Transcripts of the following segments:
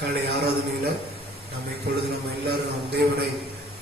காலை ஆராதனையில நம்ம இப்பொழுது நம்ம எல்லாரும் நம் தேவனை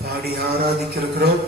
பாடி ஆராதிக்க இருக்கிறோம்.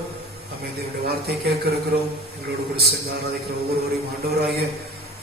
நம்ம தேவனுடைய வார்த்தையை கேட்க இருக்கிறோம். எங்களோடு கூட சேர்ந்து ஆராதிக்கிற ஒவ்வொருவரையும் ஆண்டவராகிய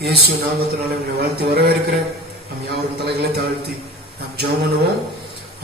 இயேசு நாமத்தினால எங்களை வாழ்த்தி வரவேற்கிறேன். நம் யாரும் தலைகளை தாழ்த்தி நாம் ஜெபம் பண்ணுவோம்.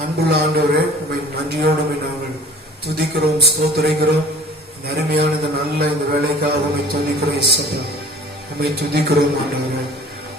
அன்புள்ள ஆண்டவரே, உண்மை நன்றியோடு நாங்கள் துதிக்கிறோம், ஸ்தோத்திரிக்கிறோம். இந்த அருமையான இந்த நல்ல இந்த வேலைக்காக உண்மை துதிக்கிறோம். இசப்பா, உண்மை துதிக்கிறோம் ஆண்டவரே,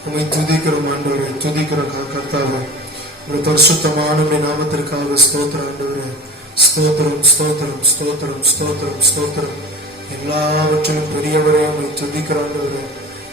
உண்மை துதிக்கிறோம் ஆண்டவரே, துதிக்கிறோம் கர்த்தாவே. ஒரு பரிசுத்தமான நாமத்திற்காக ஸ்தோத்திரம் ஆண்டவரே. ஸ்தோத்திரம், ஸ்தோத்திரம், ஸ்தோத்திரம், ஸ்தோத்திரம், ஸ்தோத்திரம். எல்லாவற்றிலும் பெரியவரே உண்மை துதிக்கிறோம் ஆண்டவரே.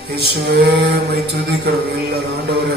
இயேசுவே உம்மை துதிக்கிறோம். எல்லாரும் ஆண்டவரே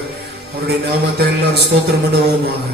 அவருடைய நாமத்தை எல்லாரும் ஸ்தோத்திரம் பண்ணுவோமாக.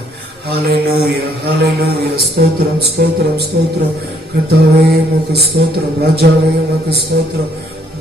ஹல்லேலூயா, ஹல்லேலூயா. ஸ்தோத்திரம், ஸ்தோத்திரம், ஸ்தோத்திரம். கர்த்தாவே உமக்கு ஸ்தோத்திரம். ராஜாவே உமக்கு ஸ்தோத்திரம்.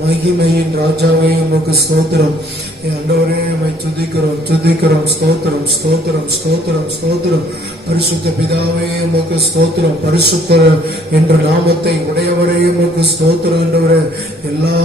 மகிமையின் ராஜாவே உமக்கு ஸ்தோத்திரம். ஆண்டவரே உம்மை துதிக்கிறோம், துதிக்கிறோம். ஸ்தோத்திரம், ஸ்தோத்திரம், ஸ்தோத்திரம், ஸ்தோத்திரம். பரிசுத்த பிதாவே உமக்கு ஸ்தோத்திரம். பரிசுத்தர் என்ற நாமத்தை உடையவரே உமக்கு ஸ்தோத்திரம் ஆண்டவரே. எல்லா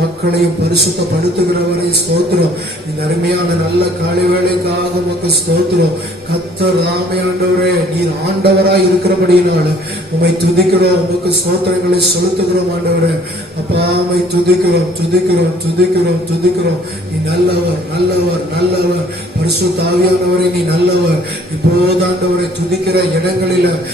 மக்களையும் பரிசுத்தப்படுத்துகிறவரை ஸ்தோத்திரம். இந்த அருமையான நல்ல காலை வேளைக்காக உமக்கு ஸ்தோத்திரம். கர்த்தர் நாமே ஆண்டவரே, நீர் ஆண்டவராய் இருக்கிறபடியினால உம்மை துதிக்கிறோம், உமக்கு ஸ்தோத்திரங்களை செலுத்துகிறோம் ஆண்டவரே. அப்பா உம்மை துதிக்கிறோம், துதிக்கிறோம், துதிக்கிறோம், துதிக்கிறோம். நீ நல்லவர், நல்லவர், நல்லவர். பரிசுத்த ஆவியானவரே நீ நல்லவர். இப்போது ஆண்டவரே துதிக்கிற இடங்களில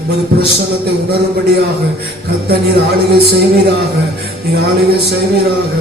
உமது பிரசன்னத்தை உணரும்படியாக கர்த்தர் நீர் ஆளுகை செய்வீராக, நீர் ஆளுகை செய்வீராக.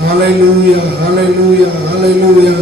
ஹல்லேலூயா, ஹல்லேலூயா, ஹல்லேலூயா.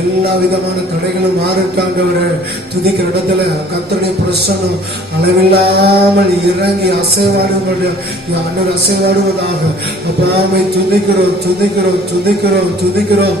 எல்லா விதமான தடைகளும் மாறிட்டாண்டவரே. துதிக்கிற இடத்துல கர்த்தருடைய பிரசன்னம் அளவில்லாமல் இறங்கி அசைவாடுவதாக அசைவாடுவதாக. அப்பாமை துதிக்கிறோம், துதிக்கிறோம், துதிக்கிறோம், துதிக்கிறோம்.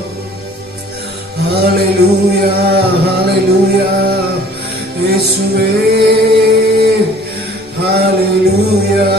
ஹல்லேலூயா, ஹல்லேலூயா. இயேசுவே ஹல்லேலூயா.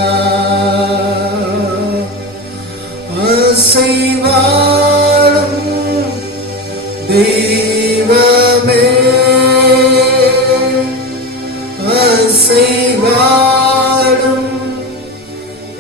அசைவாடும் தெய்வமே, அசைவாடும்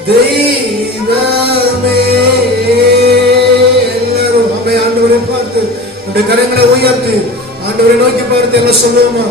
தெய்வமே. எல்லாரும் அம்மை ஆண்டவரை பார்த்து உடைய கரங்களை உயர்த்தி ஆண்டவரை நோக்கி பார்த்து என்ன சொல்லுவோமா?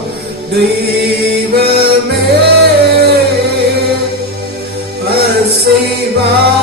தெய்வமே அசைவாடும்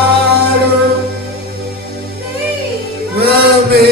தெய்வமே,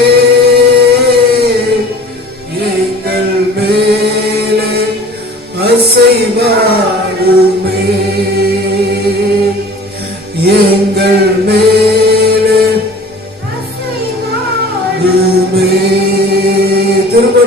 எங்கள் மேலே அசைவாடுமே, எங்கள் மேலே அசைவாடுமே. திரும்ப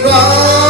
அசைவாடும்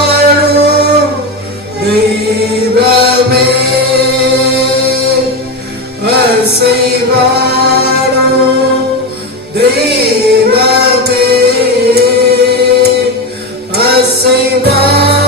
தெய்வமே, அசைவாடும் தெய்வமே, அசைவாடும்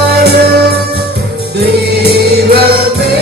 தெய்வமே,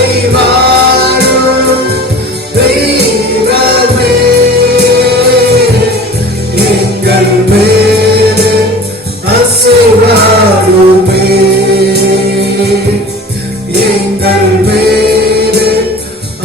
அசைவாடும் தெய்வமே, எங்கள் மேலே அசைவாடுமே, எங்கள் மேலே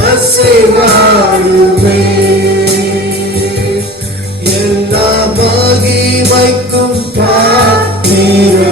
அசைவாடுமே. எல்லா மகிமைக்கும் பாத்திரரே,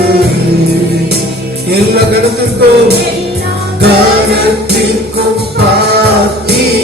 எல்லா கணத்திற்கும் காரணத்திற்கும் பாத்திரரே,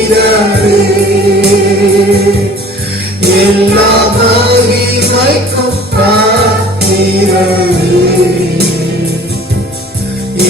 எல்லா மகிமைக்கும் பாத்திரரே,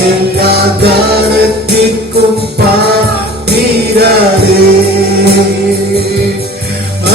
எல்லா காரணத்திற்கும் பாத்திரரே.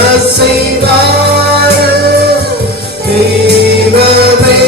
அசைவாடும் தெய்வமே,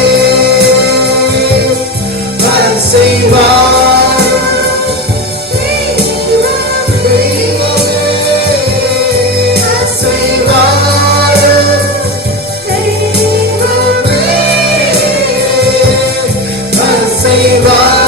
அசைவாடும் தெய்வமே, அசைவாடும் தெய்வமே, அசைவாடும்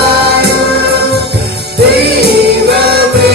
தெய்வமே,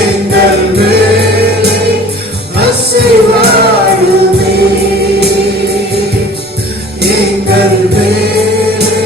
எங்கள் மேலே அசைவாடுமே, எங்கள் மேலே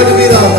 பாடுவீராக.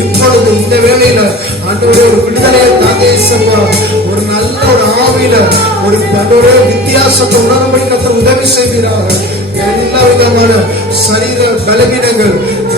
இப்பொழுது இந்த வேளையில ஆண்டவரே ஒரு விடுதலையை தாங்க இயேசுவா. ஒரு நல்ல ஒரு ஆவியில ஒரு வித்தியாசத்தை உணரும்படி கர்த்தர் உதவி செய்வீராக. எல்லா விதமான சரீர பலவீனங்கள்,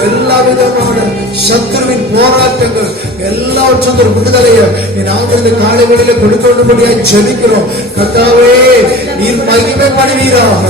எல்லா விதமான சத்துருவின் போராட்டங்கள் எல்லாவற்றும் ஒரு விடுதலையை நாங்கள் காலை வேளையில கொடுக்கொள்ளும்படியாய் ஜெபிக்கிறோம். கர்த்தாவே நீர் மகிமைப்படுவீராக,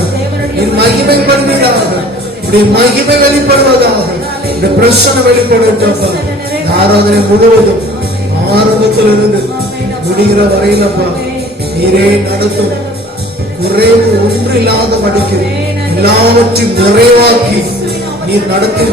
நீர் மகிமைப்படுவீராக. உடைய மகிமை வெளிப்படுவதாக, இந்த பிரச்சனை வெளிப்படுத்தப்பா. ஆராதனை முழுவதும் ஆரம்பத்திலிருந்து முடிகிற வரையிலப்பா நீரே நடத்தும். குறைவு ஒன்று இல்லாத படிக்க எல்லாவற்றையும் நிறைவாக்கி நீர் நடத்தி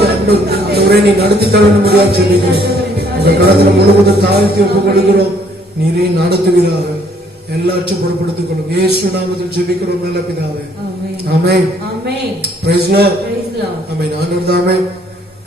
நீ நடத்தி தர முடியாது சொல்லிக்கிறோம். இந்த காலத்தில் முழுவதும் தாழ்த்தி ஒப்பு கொடுக்கிறோம். நீரே நடத்துவீராக. எல்லாற்றையும் பொறுப்படுத்திக் கொள்ளும். இயேசு நாமத்தில் ஜெபிக்கிறோம் நல்ல பிதாவே. ஆமென். Praise Lord. ஆமென். ஆண்டவரே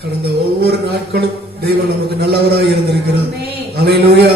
கடந்த ஒவ்வொரு நாட்களும் தேவன் நமக்கு நல்லவராய் இருந்திருக்கிறார். அல்லேலூயா,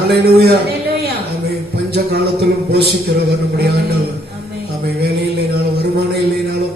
அல்லேலூயா. ஆமென். பஞ்ச காலத்திலும் போஷிக்கிறவர் நம்முடைய ஆண்டவர். ஆமென். வேலை இல்லைனாலும், வருமானம் இல்லைனாலும்,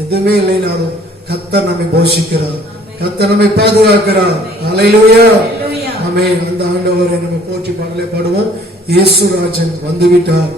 எதுவுமே இல்லைனாலும் கர்த்தர் நம்மை போஷிக்கிறார், கர்த்தர் நம்மை பாதுகாக்கிறார். அல்லேலூயா, ஆமென். அந்த ஆண்டவரை நம்ம போற்றி பாடலே பாடுவோம். இயேசுராஜன் வந்துவிட்டார்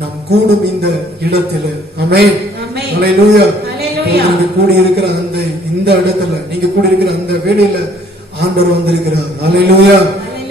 நாம் கூடும் இந்த இடத்துல. ஆமென். அல்லேலூயா. நீங்க கூடி இருக்கிற அந்த இந்த இடத்துல, நீங்க கூடி இருக்கிற அந்த வேளையில ஆண்டவர் வந்திருக்கிறார். அல்லேலூயா,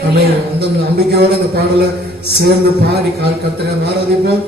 ஆமென். அந்த நம்பிக்கையோட இந்த பாடலை சேர்ந்து பாடி கர்த்தரை ஆராதிப்போம்.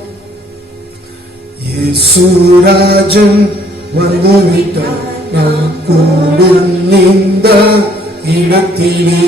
இயேசுராஜன் வந்துவிட்டார் நாம் கூடும் இந்த இடத்திலே.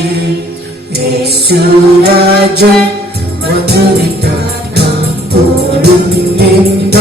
இயேசுராஜன் வந்துவிட்டார் நாம் கூடும் இந்த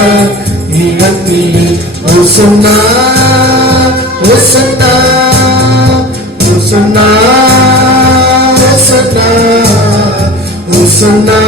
இடத்திலே. ஓசன்னா, ஓசன்னா, ஓசன்னா, ஓசன்னா, ஓசன்னா,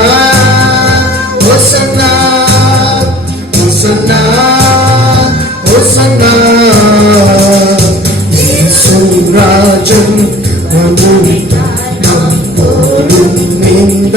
ஓசன்னா, ஓசன்னா, ஓசன்னா. இயேசுராஜன் வந்துவிட்டார் நாம் கூடும் இந்த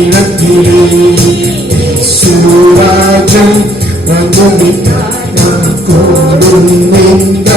இடத்திலே. இயேசுராஜன் வந்துவிட்டார் நாம் கூடும் இந்த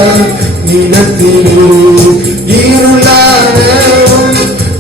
இடத்திலே. இருளான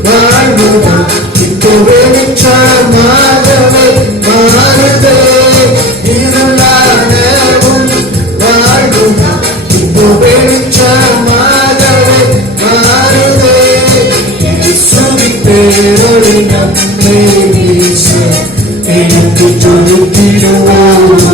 வாழ்வுதான் இப்போ வெளிச்சமாகவே மாறுதே. இருளான வாழ்வுதான் இப்போ வெளிச்சமாகவே மாறுதே. இயேசுவின் பேரொளி நம்மை வீச எனக்கு ஜொலித்திடுவோம்.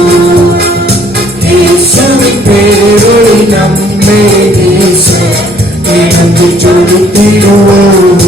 இயேசுவின் பேரொளி நம்மை வீச எனக்கு ஜொலித்திடுவோம்.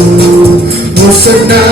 ஓசன்னா,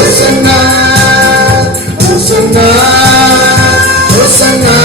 ஓசன்னா, ஓசன்னா, ஓசன்னா,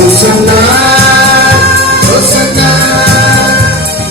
ஓசன்னா, ஓசன்னா,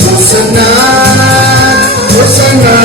ஓசன்னா, ஓசன்னா.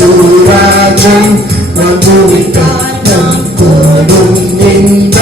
இயேசுராஜன் வந்துவிட்டார் நாம் கூடும் இந்த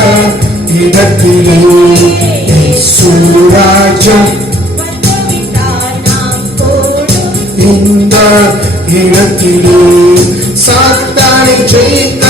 இடத்திலே. இயேசுராஜன் இந்த இடத்திலே. சாத்தானை ஜெயித்த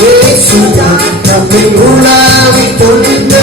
இயேசுதான் நம்மை உலாவிக் கொண்டு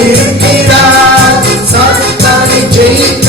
இருக்கிறார். சாத்தானை ஜெயித்த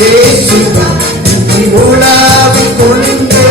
இயேசுதான் நம்மை உலாவிக் கொண்டு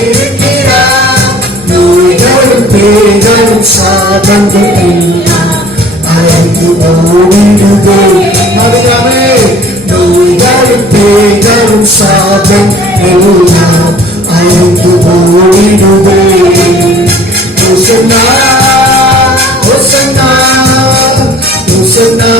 இருக்கிறார். நோய்களும் பேய்களும் சாபங்கள் எல்லாம் அழைத்து ஓடிடுவே. அதுதானே நோய்களும் பேய்களும் சாபம் எல்லாம் அழைத்து ஓடிடுவே. ஓசன்னா, ஓசன்னா, ஓசன்னா,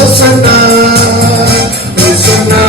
ஓசன்னா, ஓசன்னா,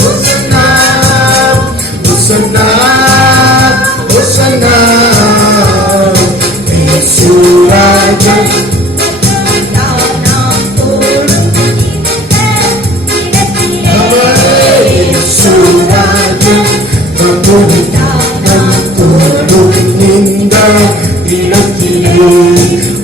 ஓசன்னா, ஓசன்னா, ஓசன்னா. இயேசுராஜன்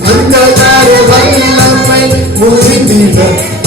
அந்தகார வல்லமை முறிந்திட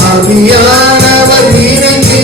ஆவியானவர் இறங்கி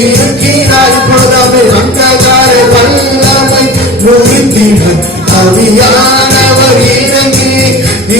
இருக்கிறார். இப்பொழுதாமே அந்தகார வல்லமை முறிந்திட ஆவியானவர் இறங்கி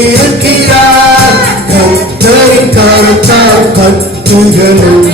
இருக்கிறார். கர்த்தரின் கட்டுகளும்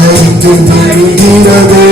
அழித்து விடுகிறது.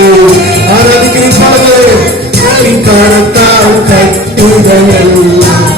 கரத்தால் கட்டுகள் எல்லாம்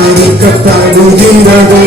அழிக்கப்படுகிறது.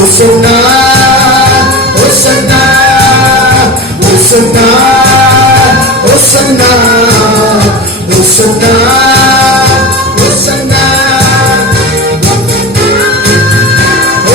ஒசன்னா ஒசன்னா ஒசன்னா ஒசன்னா ஒசன்னா ஒசன்னா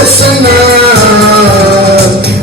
ஒசன்னா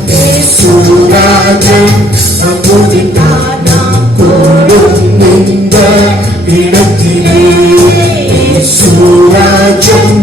இயேசுராஜன் அமுதினானாம் கூடும் இந்த இடத்திலே. இயேசுராஜன்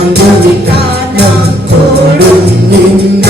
அமுதினானாம் கூடும் இந்த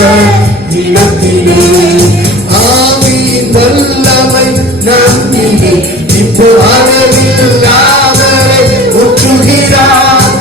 இடத்திலே. ஆவியின் வல்லமை நம்மிலே இப்போ அளவில்லாதவரை ஊற்றுகிறார்.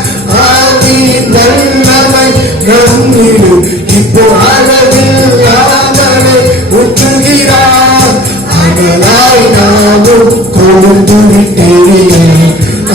ஆவியின் வல்லமை நம்மிலே இப்போ அளவில்லாதவரை ஊற்றுகிறார். அனலாய் நாமும் கொழுந்து விட்டேறிய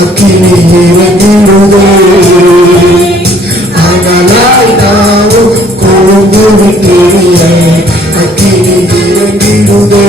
அக்கினி இறங்கிடுதே. அனலாய் நாமும் கொழுந்து விட்டேறிய அக்கினி இறங்கிடுதே.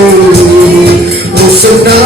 ஒசன்னா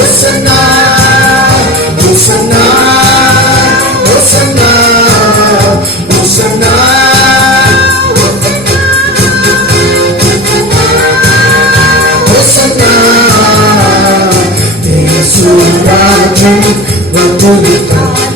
ஒசன்னா ஒசன்னா ஒசன்னா ஒசன்னா ஒசன்னா இயேசுராஜன் வந்துவிட்டார்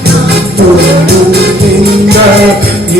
போடும் இந்த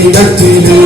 இடத்திலே.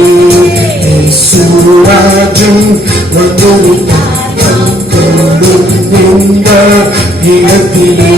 இயேசுராஜன் வந்துவிட்டார் போடும் இந்த இடத்திலே.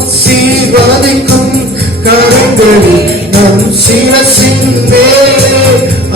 ஆசீர்வதிக்கும் கரங்களில் நம் சிரசின் மேலே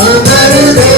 அமருதே.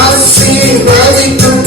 ஆசீர்வதிக்கும்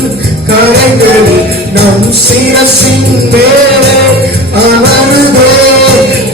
கரங்களில் நம் சிரசின் மேலே அமருதே.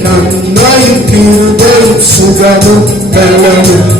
நன்மையும் கிருபையும் சுகமும் பலனும்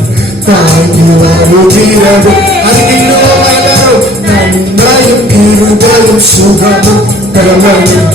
தாங்கி வருகிறது. அறிகிறோம் எல்லாரும். நன்மையும் கிருபையும் சுகமும் பலனும்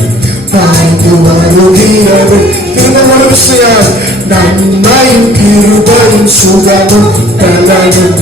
தாங்கி வருகிறது. திரும்ப ஒரு விஷயம். நன்மையும் கிருபையும் சுகமும் பலனும்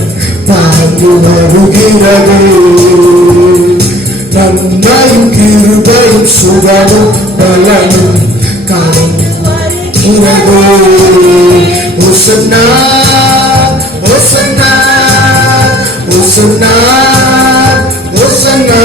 தாங்கி வருகிறது. நன்மையும் கிருபையும் சுகமும் பலனும் தாங்கி வருகிறது. ஒசன்னா ஒசன்னா ஒசன்னா ஒசன்னா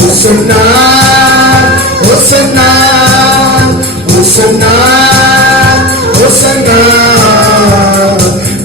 ஒசன்னா ஒசன்னா ஒசன்னா ஒசன்னா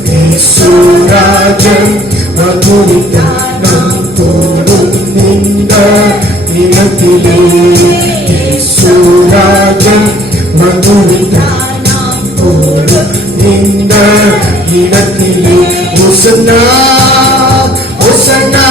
இயேசுராஜன் வந்துவிட்டார் நம் போடும் இந்த இடத்திலே. இயேசுராஜன் வந்துவிட்டார் நாம் போடும் இந்த இடத்திலே. ஒசன்னா ஒசன்னா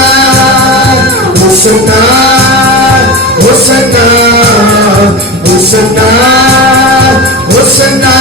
ஒசன்னா ஒசன்னா ஒசன்னா ஒசன்னா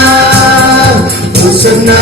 ஒசன்னா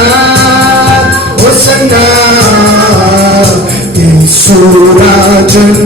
ஒசன்னா இயேசுராஜன்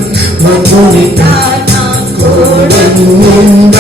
வந்துவிட்டார் நாம் போடும் இந்த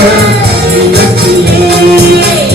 இடத்திலே.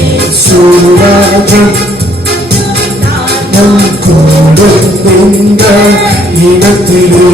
இயேசுராஜன் நம் கூடும் இந்த இடத்திலே.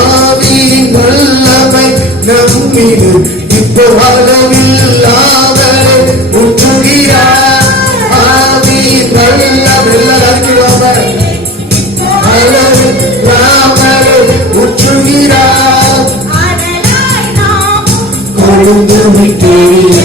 ஆவியின் வல்லமை நம்மிலே இப்போ அளவில்லாதவரை ஊற்றுகிறார். ஆவியின் வல்லமை எல்லாரும் அளவில்லாதவரை ஊற்றுகிறார். கொழுந்து விட்டேறிய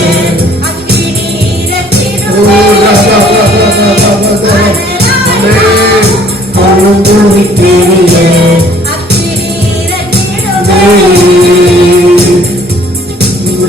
கொழுந்து விட்டேறிய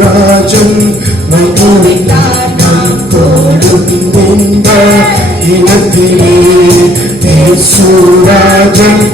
ராஜன் வந்துவிட்டார் நாம் கோடும் இந்த இடத்திலே. இயேசுராஜன்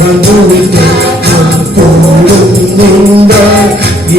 வந்துவிட்டார் நாம் கோடும் இந்த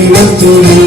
இடத்திலே.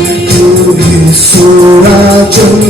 இயேசுராஜன்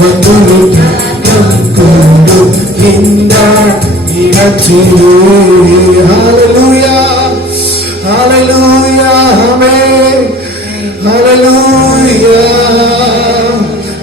வந்துவிட்டார் நாம் கோடும் இந்த இடத்திலே. ஹல்லேலூயா ஹல்லேலூயா ஆமென் ஹல்லேலூயா.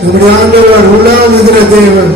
நம்முடைய ஆண்டவர் உலாவுகிற தேவன்,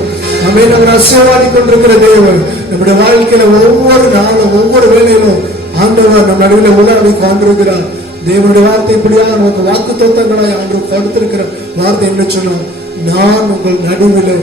ஆமென். அவர் ஆசீர்வாதி கொண்டிருக்கிற தேவன். நம்முடைய வாழ்க்கையில ஒவ்வொரு நாளும் ஒவ்வொரு வேளையிலும் ஆண்டவர் நம் நடுவில் உலாவி கொண்டிருக்கிறார். தேவனுடைய வார்த்தை இப்படியா நமக்கு வாக்கு தத்தங்களாய் ஆண்டு கொடுத்திருக்கிற வார்த்தை என்ன சொன்னார்? நான் உங்கள் நடுவில்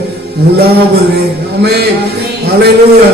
உலாவுவேன். ஆமென். ஹல்லேலூயா,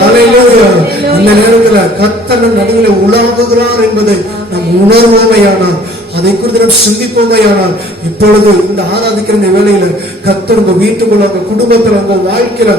ஹல்லேலூயா. இந்த நேரத்துல கர்த்தர் நடுவில் உலாவுகிறார் என்பதை நாம் உணர்வோமையானால், அதை குறித்து நாம் சிந்திப்போமையானால், இப்பொழுது இந்த ஆராதிக்கிற இந்த வேளையில கர்த்தர் உங்க வீட்டுக்குள்ள, உங்க குடும்பத்துல, உங்க வாழ்க்கையில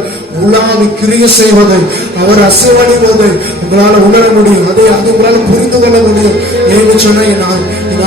உலாவி கிரியை செய்வதை, அவர் அசைவடைவதை உங்களால உணர முடியும். அதை உங்களால புரிந்து கொள்ள முடியும். ஏன்னு சொன்னா என்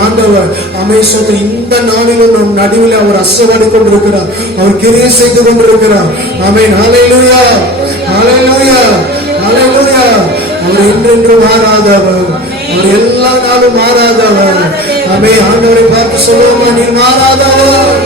ஆண்டவர் அமேசோக்கு இந்த நாளிலும் நம் நடுவில் அவர் அசைவடை கொண்டிருக்கிறார். அவர் கிரியை செய்து கொண்டிருக்கிறார். ஆமென். ஹல்லேலூயா, ஹல்லேலூயா, ஹல்லேலூயா. அவர் என்றென்று மாறாதவர். அவர் எல்லா நாளும் மாறாதவர். ஆமென். ஆண்டவரை பார்த்து சொல்லுவோமா, நீ மாறாதவர்.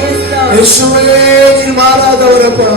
இயேசுவே, நீ மாறாதவர். அப்பா,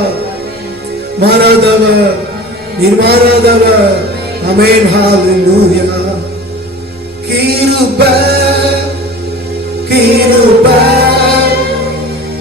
மாறாதவர், நீ மாறாதவர். ஆமென். ஹல்லேலூயா. கிருபை, கிருபை,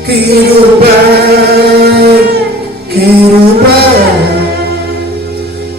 கிருபை, கிருபை,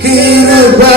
கிருபை,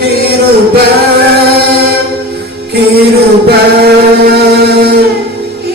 கிருபை, கிருபை,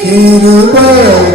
கிருபை.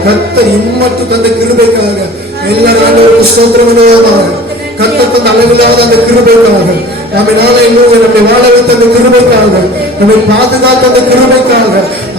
கர்த்தர் இம்மட்டு தந்த கிருபைக்காக எல்லாரும் ஸ்தோத்திரம் பண்ணுவோமாக. கர்த்தர் தந்த அளவில்லாத அந்த கிருபைக்காக, நம்மை வாழ வைத்த அந்த கிருபைக்காக, நம்மை பாதுகாத்த அந்த கிருபைக்காக,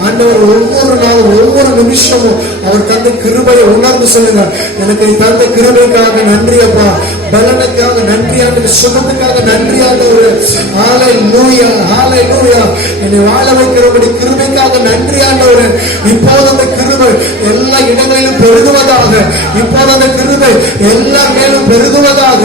ஆண்டவர் ஒவ்வொரு நாளும் ஒவ்வொரு நிமிஷமும் அவர் தந்த கிருபையை உணர்ந்து சொல்லுங்க, எனக்கு தந்த கிருபைக்காக நன்றி அப்பா, பலனுக்காக நன்றி, ஆண்டு சுகத்துக்காக நன்றி ஆண்டவரே. ஹல்லேலூயா, ஹல்லேலூயா. என்னை வாழ வைக்கிறபடி கிருபைக்காக நன்றி ஆண்டவரே. இப்போது அந்த கிருபை எல்லா இடங்களிலும் பெருகுவதாக, இப்போது அந்த கிருபை எல்லா மேலும் பெருகுவதாக.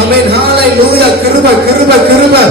ஆமென். ஹல்லேலூயா. கிருபை, கிருபை, கிருபை.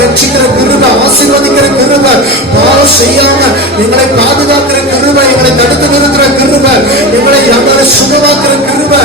ரட்சிக்கிற கிருபை, ஆசீர்வதிக்கிற கிருபை, பாவம் செய்யாம எங்களை பாதுகாக்கிற கிருபை, எங்களை தடுத்து நிறுத்துற கிருபை, எங்களை சுகமாக்குற கிருபை,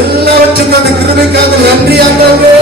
எல்லாவற்றுக்கும் அந்த கிருபைக்காக நன்றி ஆண்டவரே.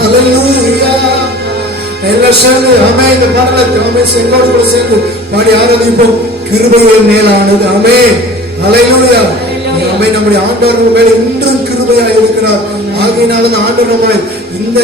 ஹல்லேலூயா. எல்லாம் சேர்ந்து ஆமென். இந்த பாடலுக்கு ஆமென் எங்களோடு கூட சேர்ந்து பாடி ஆராதிப்போம். கிருபையே மேலானது. ஆமென். ஹல்லேலூயா. ஆமென். நம்முடைய ஆண்டவர் மேல இன்றும் கிருபையா இருக்கிறார். ஆகையினால ஆண்டவர் நம்மை இந்த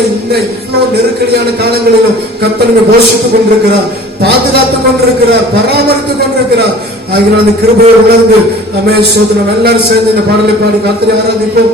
இவ்வளவு நெருக்கடியான காலங்களிலும் கர்த்தர் போஷித்துக் கொண்டிருக்கிறார், பாதுகாத்துக் கொண்டிருக்கிறார், பராமரித்துக் கொண்டிருக்கிறார். ஆகினால் அந்த கிருபையை உணர்ந்து ஆமென் சோதனம் எல்லாரும் சேர்ந்து இந்த பாடலை பாடி கர்த்தரை ஆராதிப்போம்.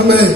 ஆமென்.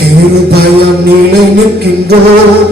கிருபையாம் நிலை நிற்கின்றோம்,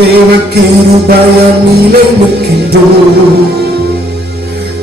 தேவ கிருபையாம் நிலை நிற்கின்றோம்,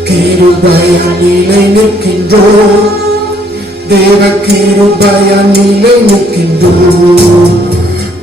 கிருபையாம் நிலை நிற்கின்றோம், தேவ கிருபையாம் நிலை நிற்கின்றோம்.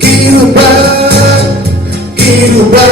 கிருபை, கிருபை,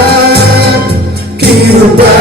கிருபை,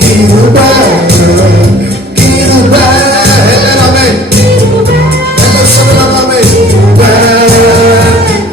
கிருபை, கிருபை. எல்லாமே எல்லாம் சொல்லலாமே. கிருபை,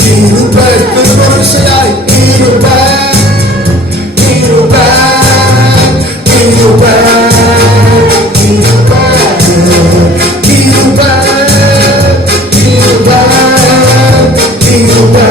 கிருபை விஷயாய் கிருபை, கிருபை, கிருபை, கிருபை, கிருபை, கிருபை, கிருபை,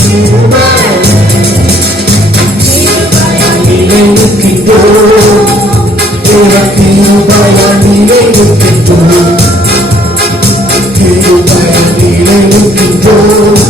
கிருபை. நிலை நிற்கின்றோம், தேவ கிருபையால் நிலை நிற்கின்றோம், கிருபையால் நிலை நிற்கின்றோம்,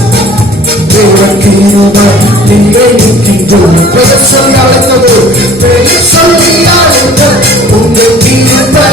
தேவ கிருபையால் நிலை நிற்கின்றோம். பெயர் சொல்லி அழைத்தது, பெயர் சொல்லி அழைத்தது உங்கள் கிருபை,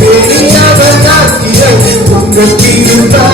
பெரியவனாக்கிய உங்கள் கிருபை,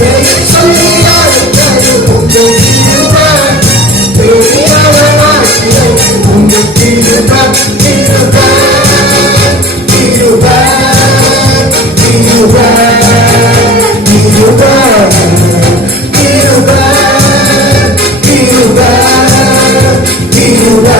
பெயர் சொல்லி அழைத்தது உங்கள் கிருபை, பெரியவனாக்கிய உங்கள் கிருபை, கிருபை, கிருபை, கிருபை, கிருபை, கிருபை, கிருபை, கிருபை,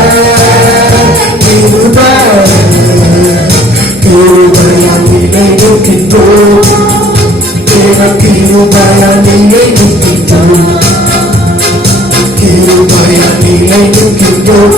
கிருபை. கிருபையால் நிலை நிற்கின்றோம், தேவ கிருபையால் நிலை நிற்கின்றோம், கிருபையால் நிலை நிற்கின்றோம்.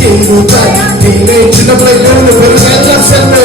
கிருபை நிலை சின்ன பிள்ளைகளோடு பெருமை எல்லாம் சென்று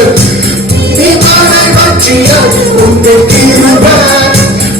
நீ மாலை மாற்றிய உங்கள் கிருபை,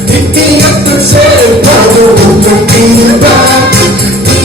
நித்தியத்தில் சேர்ப்பது உங்கள் கிருபை,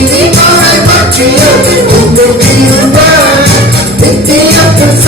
நீ மாலை மாற்றிய உங்கள் கிருபை, நித்தியத்தில்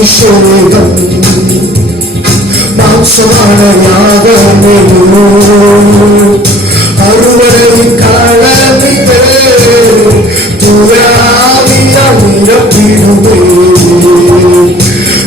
அபிஷேகம் மாம்சமான யாகமே அறுவடை காலமிலே நிரப்பிடுவே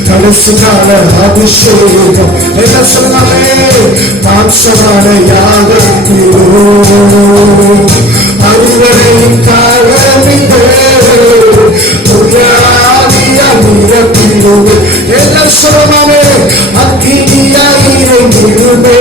கடைசி கால அபிஷேகம் என்ன சொன்னாலே மாம்சமான யாகத்திலோ அறுவடை காலமிலே நிரப்பிடுவே என்ன சொன்னாலே அக்கினியாயிரங்கிடுவே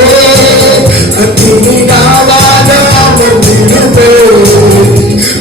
அக்கினி நாவாக அமர்ந்திடுவே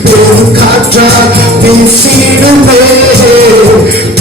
பெரும் காற்றா வீசிடுவே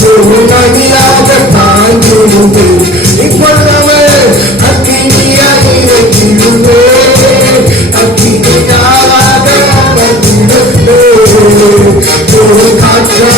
பெரும் நதியாக தாங்கிடுவே இப்பொழுது அக்கினியாயிரங்கிடுவே அக்கினி நாவாக அமர்ந்திடுவே பெரும் காற்றா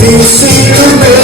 வீசிடுவே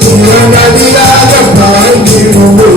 பெரும் நதியாக தாங்கிடுவே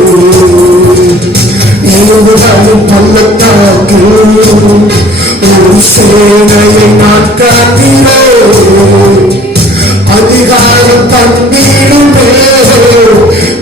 இருவரும் பள்ளத்தாக்கு ஒரு சேனையை நான் காக்கிறேன் அதிகாரம் தந்திடுவே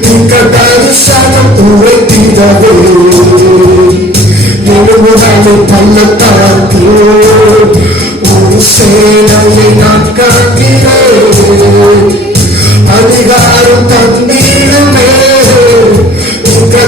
நீங்க தரிசனம் உரைத்திடவே இருவரும் பள்ளத்தாக்கு ஒரு சேனையை நான் காக்கிறேன் அதிகாரம் தந்திடுவே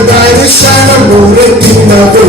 தரிசனம் உரைத்திடவே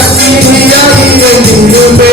அக்கினியாயிரங்கிடுவே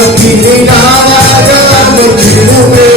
அக்கினி நாவாக அமர்ந்திடுவே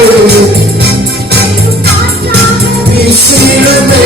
வீசிடுவே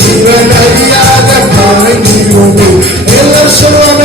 ஜீவநதியாக பாய்ந்திடுவே எல்லாம் சொல்லுவாங்க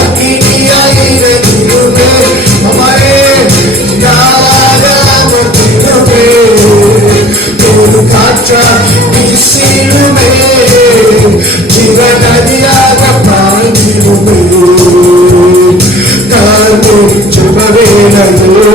அக்கினியாயிரங்கிடுவே அம்மாயே நாவாக அமர்ந்திடுவே ஒரு காற்றா வீசிடுவே ஜீவநதியாக பாய்ந்திடுவே ஜபவேலையோ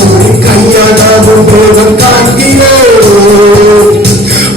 ஒரு கையாளாகும் போதும் காண்கிறோ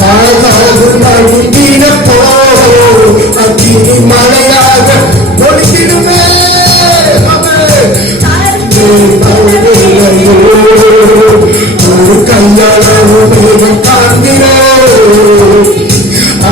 ஆகாகும் நடுங்கினப்போ அக்கினி மழையாக ஒளித்திடுமே ஒரு கையாளாகும் போதும் காண்கிறோ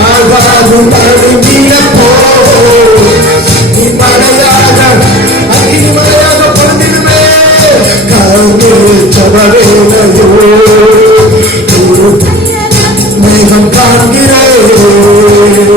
ஆகாகும் நடுங்கினப்போ மழையாக அக்கினி மழையாக பொழுதிடுமே ஜபவேலையோ மேகம் காண்கிறேன்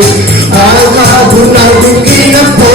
ஆகாது நடுங்கினப்போ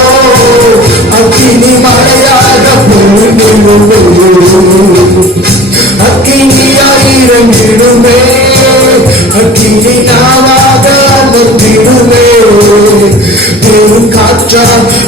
அக்கினி மழையாக பொழுதிடுமே அக்கினியாயிரங்கிடுமே அக்கினி நாவாக அமர்ந்திடுமே பெரும் காற்றா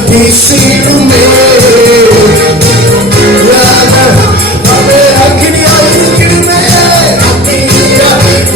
வீசிடுமே அக்கினியாயிருக்கிடுமே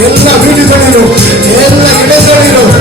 எல்லா வீடுகளிலும் எல்லா இடங்களிலும்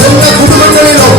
எல்லா குடும்பங்களிலும்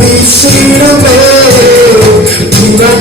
வீசிடுமே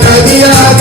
நதியாக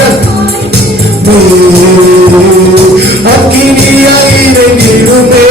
அக்கினியாயிருக்கிடுமே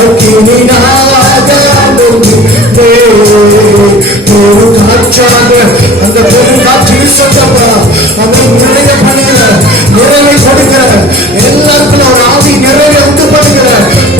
அக்கினி நாவாக அமர்ந்திடுமே பெரும் காற்றாக அந்த பெரும் காற்று வீசப்பா அதை நிறைய பண்ணுகிற நிறைவை கொடுக்கிற எல்லாருக்கும் ஒரு ஆவி நிறைய உண்டு பண்ணுகிற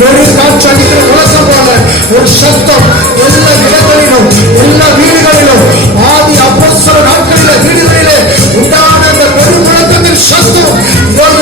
பெரும் காற்று அடிக்கிற முழக்கம் போல ஒரு சத்தம் எல்லா இடங்களிலும் எல்லா வீடுகளிலும் ஆதி அப்போஸ்தல நாட்களில வீடுகளிலே உண்டான அந்த பெரும் முழக்கத்தின் சத்தம்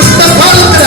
இந்த காலத்துல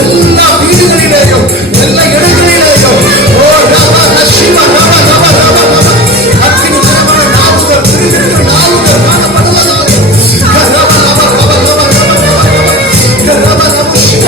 எல்லா வீடுகளிலேயும் எல்லா இடங்களிலேயும் ஓ ராம சிவ ராம ராம ராம ராம அக்கினி ஜனமான நாவுகள் பிரிந்திருக்கிற நாவுகள் காணப்படுவதாக ராம ராம ராம ராம ராம ராம ராம சிவ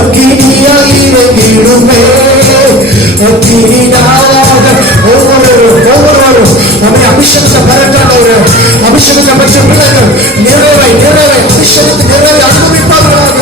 அக்கினியாயிரங்கிடுமே அக்கினி நாவாக ஒவ்வொருவரும் நம்மை அபிஷேகத்தை பெறட்டாண்டவர் அபிஷேகத்தை பெற்ற பிள்ளைகள் நிறைவை அபிஷேகத்தை நிறைவை அனுபவிப்பார்களாக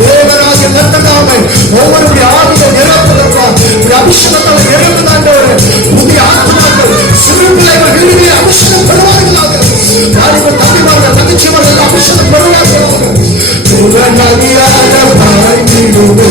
தேவராகிய கர்த்தராமே ஒவ்வொருடைய ஆவிகள் நிரப்புகிறார் அபிஷேகத்தை நிரப்புதாண்டவர் புதிய ஆத்மாக்கள் சிறு பிள்ளைகள் வீடுகளில் அபிஷேகம் பெறுவார்களாக தாய்கள் தம்பிமார்கள் தங்கச்சிமார்கள் அபிஷேகம் பெறுவார்களாக நதியாக பாய்ந்திடுமே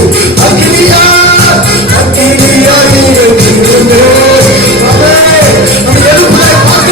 அக்கினியாயிருக்கிடுமே நம்ம எழுப்புகளை பார்க்க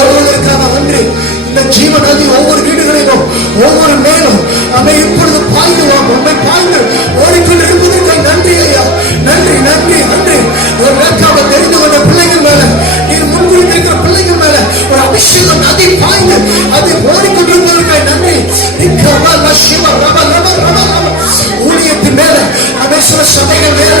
சபைகள் மேல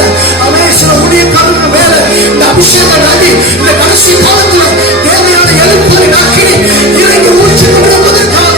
சில ஊழியக்காரர்கள் மேல இந்த அபிஷேக நதி இந்த கடைசி காலத்துல தேவையான எழுப்புதலை நாக்கினி இறங்கி ஊற்றி கொண்டிருப்பதற்காக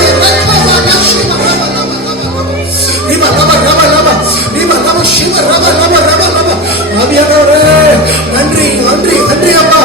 நன்றி நன்றி நன்றி அப்பா,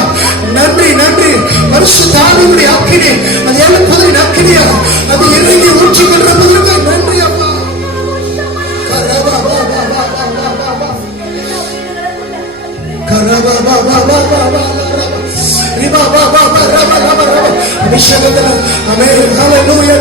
நன்றி நன்றி. பரிசுத்த ஆவியுடைய அக்கினி அது எழுப்புதலை நாக்கினியா அது இறங்கி ஊற்றி கொண்டிருப்பதற்கு நன்றி அப்பா. அபிஷேகத்துல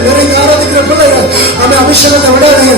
நிறைய ஆராதிக்கிற பிள்ளைகள் அபிஷேகத்தை விடாதீங்க.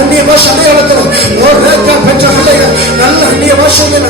அந்நிய பாஷை அடையாளத்துல பெற்ற பிள்ளைகள் நல்ல அந்நிய பாஷைகள்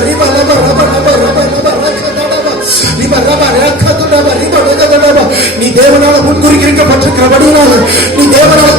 நீ தேவனால முன்குறிக்கப்பட்டிருக்கிறபடியினால, நீ தேவனால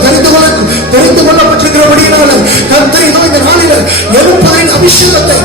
தெரிந்து கொள்ளப்பட்டிருக்கிறபடியினால கர்த்தர் இந்த நாளில எழுப்புதலின் அபிஷேகத்தை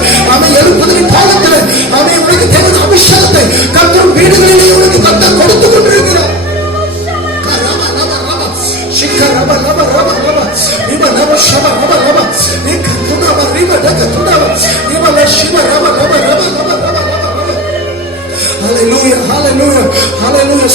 எழுப்புதலின் காலத்தில் உனக்கு தேவன் அபிஷேகத்தை கர்த்தர் வீடுகளிலே உனக்கு கர்த்தர் கொடுத்து கொண்டிருக்கிறார்.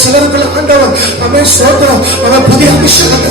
சிலருக்குள்ள ஆண்டவர் சோதரம் அவன் புதிய அபிஷேகத்தை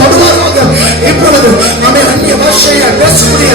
தொடுவாராக. இப்பொழுது அவன் அந்நிய பாஷையை பேசக்கூடிய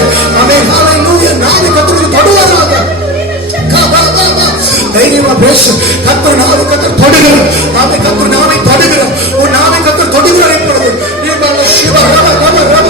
நாவை கத்தருக்கு தொடுவாராக. தைரியமா பேசு. கத்தர் நாவை கத்தர் தொடுகிறார். கத்தர் நாவை தொடுகிறார். உன் நாவை கத்தர் தொடுகிறார். இப்பொழுது சிவ ரம ரம ரம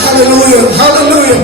Hallelujah, hallelujah,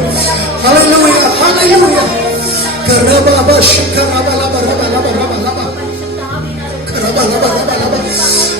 hallelujah, hallelujah. Karaba shikara laba laba laba laba laba. Karaba laba laba laba.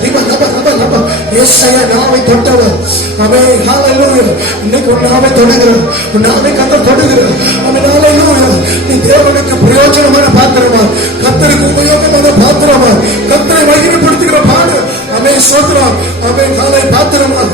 Riba laba laba laba. Yesaya நாவை தொட்டவர். ஆமென், hallelujah. இன்னைக்கு நாவை தொடுகிறார். நாவை கர்த்தர் தொடுகிறார். ஆமென், hallelujah. நீ தேவனுக்கு பிரயோஜனமான பாத்திரமா, கர்த்தருக்கு உபயோகமான பாத்திரமா, கர்த்தரை மகிமைப்படுத்துகிற பாடு. ஆமென், ஸ்தோத்திரம். ஆமென், ஹalleluya. பாத்திரமாக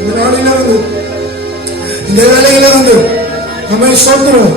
இந்த நாளிலிருந்து இந்த வேளையிலிருந்து ஆமென், ஸ்தோத்திரம்.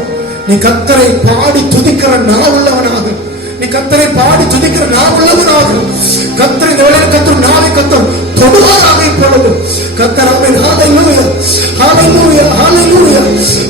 நீ கர்த்தரை பாடி துதிக்கிற நாவுள்ளவனாக, நீ கர்த்தரை பாடி துதிக்கிற நாவுள்ளவனாக, கர்த்தரை இந்த வேளையில கர்த்தர் நாவை கர்த்தர் தொடுவாராக. இப்பொழுது கர்த்தர் ஆமென், ஹalleluya, ஹalleluya, ஹalleluya.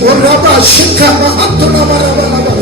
ஒரு ரபா ஷிக்கமா அத்துனா ரபா ரபா.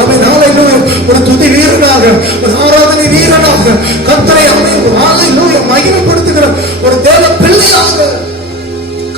ஆமென், ஹalleluya. ஒரு துதி வீரனாக, ஒரு ஆராதனை வீரனாக கர்த்தரை ஆமென், ஹalleluya மகிமைப்படுத்துகிற ஒரு தேவ பிள்ளையாக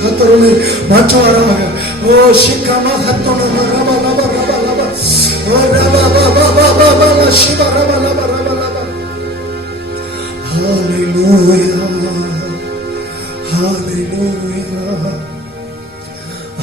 கர்த்தரை மாற்றுவாராக. ஓ ஷிக்கமா அத்துனா ரபா ரபா ரபா ரபா. ஓ ரபா ரபா ரபா ரபா ஷிப ரபா ரபா ரபா ரபா. ஹalleluya, hallelujah,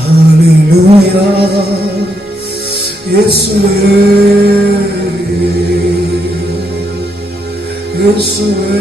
hallelujah. இயேசுவே, இயேசுவே.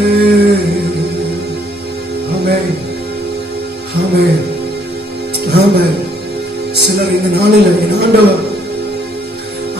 ஆமென், ஆமென், ஆமென். சிலர் இந்த நாளில் என் ஆண்டவர்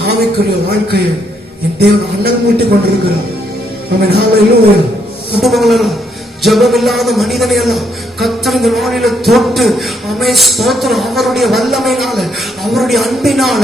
ஆவிக்குரிய வாழ்க்கையை என் தேவன் அண்ணன் மீட்டுக் கொண்டிருக்கிறார். ஆமென், ஹalleluya. குடும்பங்களெல்லாம் ஜபம் இல்லாத மனிதனை எல்லாம் கர்த்தர் இந்த நாளில தொட்டு ஆமென், ஸ்தோத்திரம். அவருடைய வல்லமையினால, அவருடைய அன்பினால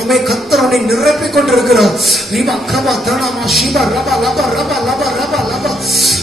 ஆமென், கர்த்தர் அவனை நிரப்பிக் கொண்டிருக்கிறார். ரிபா கபா தனமா ஷிபா ரபா லபா ரபா லபா ரபா லபா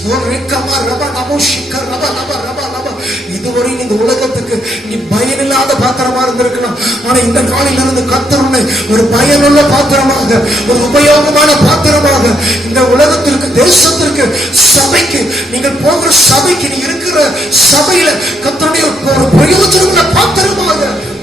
ஓ ரிகமா ரபா நமோ ஷிக ரபா லபா ரபா லபா. இதுவரை இந்த உலகத்துக்கு நீ பயனில்லாத பாத்திரமா இருந்திருக்கலாம். ஆனா இந்த நாளில் இருந்து கர்த்தர் உன்னை ஒரு பயனுள்ள பாத்திரமாக, ஒரு உபயோகமான பாத்திரமாக இந்த உலகத்திற்கு, தேசத்திற்கு, சபைக்கு, நீங்கள் போகிற சபைக்கு, நீ இருக்கிற சபையில கர்த்தருடைய ஒரு பிரயோஜனமுள்ள பாத்திரமாக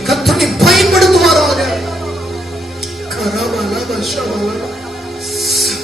கர்த்தரை பயன்படுத்துவாராக.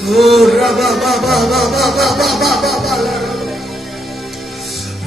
ஓ ரபா பாபா பாபா பாபா பாபா பாபா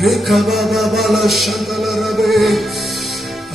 ரேகா பாபா பாலா சந்தல ரபே.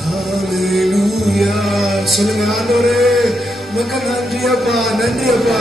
ஹalleluya. சொல்லுங்க, ஆண்டவரே உமக்கு நன்றி அப்பா, நன்றி அப்பா.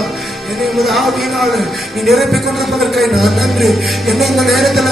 என்னை ஒரு ஆவியினால நீ நிரப்பிக் கொண்டிருப்பதற்காக நான் நன்றி. என்னை இந்த நேரத்தில்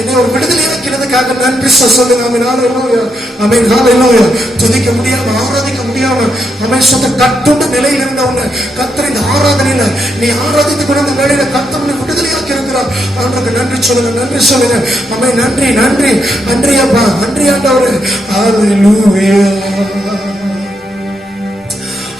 என்னை ஒரு விடுதலை ஆக்கிறதுக்காக நன்றி சொல்லுங்க. ஆமென், ஹalleluya, ஆமென், ஹalleluya. துதிக்க முடியாம, ஆராதிக்க முடியாம ஆமென் சொந்த கட்டுண்ட நிலையில் இருந்தவங்க கர்த்தர் இந்த ஆராதனையில நீ ஆராதித்துக் கொண்ட வேளையில கர்த்தர் உன்னை விடுதலை ஆக்கி இருக்கிறார். ஆண்டவருக்கு நன்றி சொல்லுங்க, நன்றி சொல்லுங்க. ஆமென், நன்றி நன்றி நன்றி அப்பா, நன்றி ஆண்டவரே. ஹalleluya,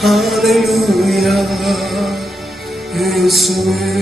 ஹalleluya இயேசுவே.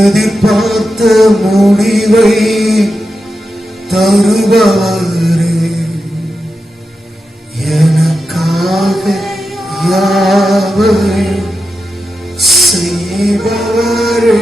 எதிர்பார்த்த முடிவை தருபவரே, எனக்காக யாவையும் செய்பவரே.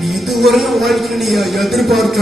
நீ இதுவரையும் வாழ்க்கையில் நீ எதிர்பார்த்த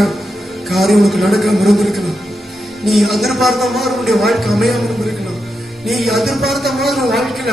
காரியம் உனக்கு நடக்காம இருந்திருக்கலாம். நீ எதிர்பார்த்த மாதிரி உன்னுடைய வாழ்க்கை அமையாம இருந்திருக்கலாம். நீ எதிர்பார்த்த மாதிரி வாழ்க்கையில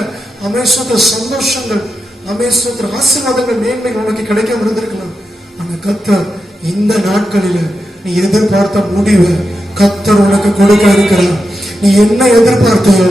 அமேஸ்வர சந்தோஷங்கள், அமேஸ்வர ஆசீர்வாதங்கள், மேன்மை உனக்கு கிடைக்காம இருந்திருக்கலாம். ஆனா கர்த்தர் இந்த நாட்களில நீ எதிர்பார்த்த முடிவை கர்த்தர் உனக்கு கொடுக்க இருக்கிறார். நீ என்ன எதிர்பார்த்தையோ,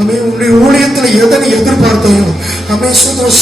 அமே உன்னுடைய ஊழியத்துல எதை நீ எதிர்பார்த்தையோ, அமே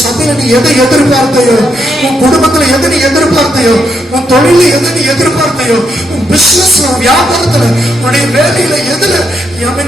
சபையில நீ எதை எதிர்பார்த்தையோ, உன் குடும்பத்துல எதை நீ எதிர்பார்த்தையோ, உன் தொழில எதை நீ எதிர்பார்த்தையோ, உன் பிசினஸ்ல, வியாபாரத்துல, உன்னுடைய வேலையில எதுல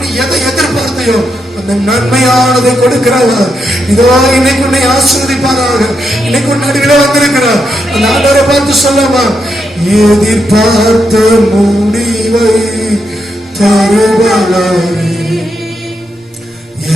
நீ எதை எதிர்பார்த்தையோ அந்த நன்மையானதை கொடுக்கிறவர். இதோ இன்னைக்கு உன்னை ஆசீர்வதிப்பாராக. இன்னைக்கு உன் நடுவில் வந்திருக்கிறார். அந்த ஆண்டவரை பார்த்து சொல்லமா, எதிர்பார்த்த முடிவை தருபவரே,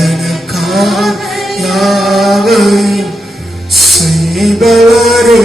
எனக்காக யாவையும் செய்பவரே.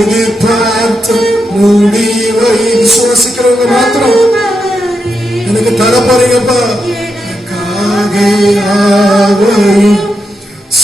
எதிர்பார்த்த முடிவை விசுவாசிக்கிறவங்க மாத்திரம் எனக்கு தர போறீங்கப்பா. எனக்காக யாவையும்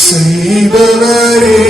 செய்பவரே,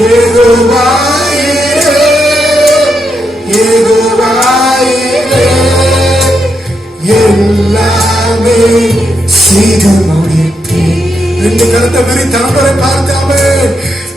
யெகோவாயிரே, யெகோவாயிரே, எல்லாமே செய்து முடிப்பேன். ரெண்டு கருத்தை விரித்தாண்டவரை பார்க்காம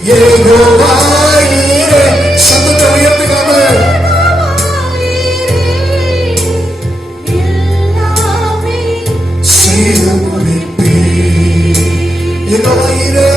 யெகோவாயிரே சத்தத்தை உயர்த்துக்காம செய்து முடிப்பேன். யெகோவாயிரே,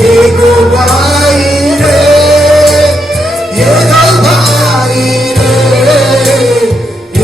யெகோவாயிரே, யெகோவாயிரே,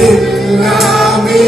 எல்லாமே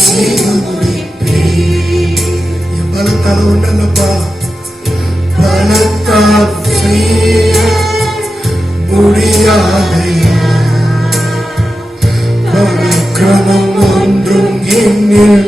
செய்து முடிப்பேன். என் பலத்தால ஒண்ணல்லப்பா, பலத்தால் செய்ய முடியாதையா, பலக்கிரமம் ஒன்றும் என்னில்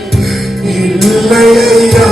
இல்லையா,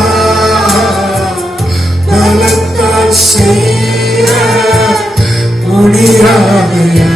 பலத்தால் செய்ய முடியாதையா,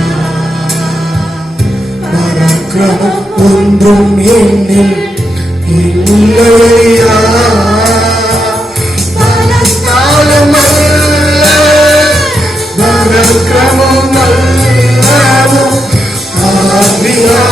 பலக்கிரமம் ஒன்றும் என்னில் இல்லையா, பலத்தாலும் அல்ல, பலக்கிரமம் அல்லவும் ஆவியா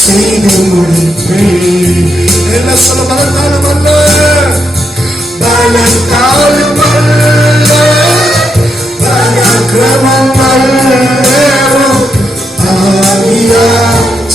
செய்து முடிப்பேன். என்ன சொல்ல, பலத்தாலும் அல்ல, பலத்தாலும் அல்ல, பலக்கிரமம் அல்லவும் ஆவியா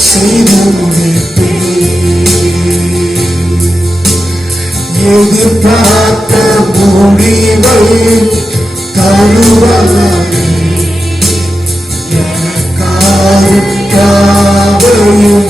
செய்து முடிப்பேன். எதிர்பார்த்த முடிவை தருபவரே, எனக்காகவும்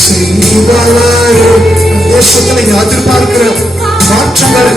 செய்பவரே. தேசத்திலே எதிர்பார்க்கிற மாற்றங்கள்,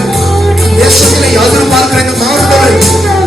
தேசத்திலே எதிர்பார்க்கிற மாறுதலை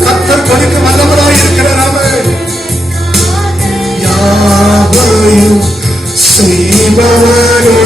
கர்த்தர் கொடுக்க வல்லவராய் இருக்கிறார். அவர் யாவையும் செய்பவரே,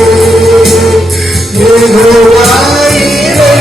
யெகோவாயிரே,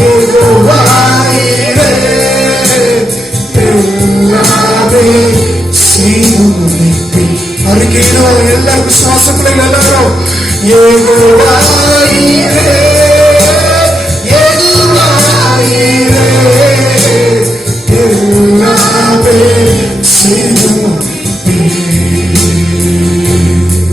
யெகோவாயிரே, எல்லாமே செய்து முடிப்பேன். அறிக்கையிலும் எல்லா விசுவாச பிள்ளைகள் எல்லாரும் யெகோவாயிரே, யெகோவாயிரே, எல்லாமே செய்து முடிப்பேன்.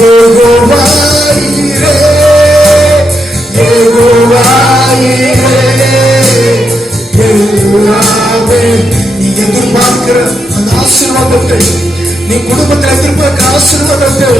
யெகோவாயிரே, யெகோவாயிரே, எல்லாமே. நீ எதிர்பார்க்கிற அந்த ஆசீர்வாதத்தை, நீ குடும்பத்தில் எதிர்பார்க்கிற ஆசீர்வாதத்தை,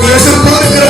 நீ எதிர்பார்க்கிற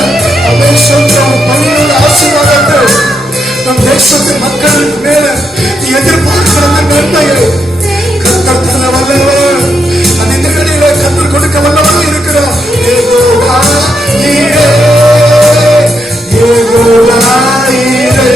பணியோட ஆசீர்வாதத்தை, நம் தேசத்தின் மக்கள் மேல நீ எதிர்பார்க்கிற நன்மையை கர்த்தர் தர வல்லவர். அது இந்த கடையில கர்த்தர் கொடுக்க வல்லவராக இருக்கிறார். யெகோவாயிரே, யெகோவாயிரே,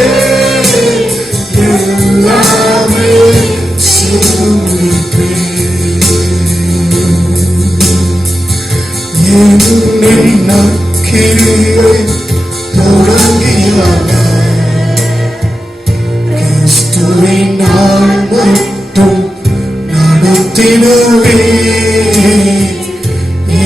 நடத்திடுவே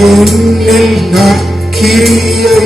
என்னில் நற்கிரியை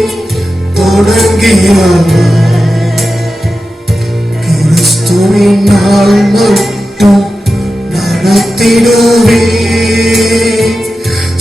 தொடங்கியவர் கிறிஸ்துவினால் மட்டும் நடத்திடுவே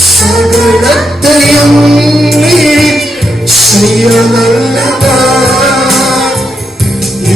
சகலத்தையும் செய்ய வல்லவர்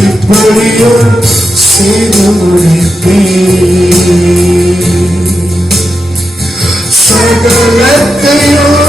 எப்படியோ செய்து முடிப்பேன் சகலத்தையும்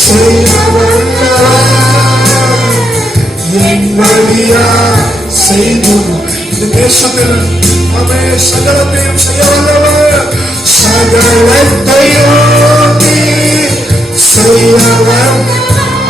செய்ய வல்லவர் என் வழியா செய்து இந்த தேசத்தில் அவை சகலத்தையும் செய்ய வல்லவர் சகலத்தையும் செய்ய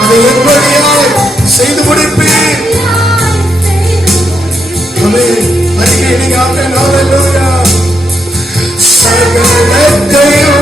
அதை என் வழியாய் செய்து முடிப்பேன். அறிக்கை நீங்க ஹல்லேலூயா. சகலத்தையும்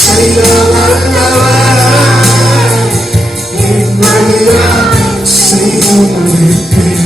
செய்ய வல்லவர் என் வழியாய் செய்து முடிப்பேன்.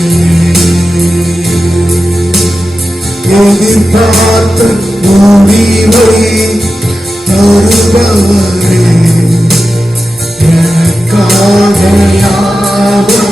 எதிர்பார்த்த முடிவை தருபவரே எனக்காக யாவை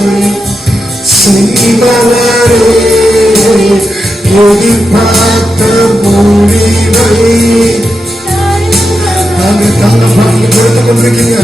செய்பவரே எதிர்பார்த்த முடிவை தாங்க பாருங்க கொடுத்து கொண்டிருக்கீங்க.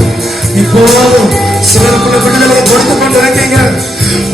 இப்போதும் சிலருக்குள்ள விடுதலை கொடுத்து கொண்டிருக்கீங்க.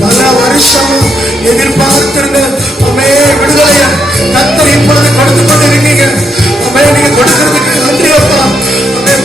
பல வருஷம் எதிர்பார்த்திருந்த விடுதலைய கர்த்தர் இப்பொழுது கொடுத்து கொண்டிருக்கீங்க. நீங்க கொடுக்கிறதுக்கு நன்றி அப்பா.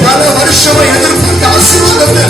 பல வருஷமா எதிர்பார்த்த ஆசீர்வாதத்தை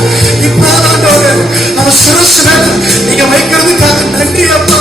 இப்போது நம்ம சிறுசுல நீங்க வைக்கிறதுக்காக நன்றி அப்பா.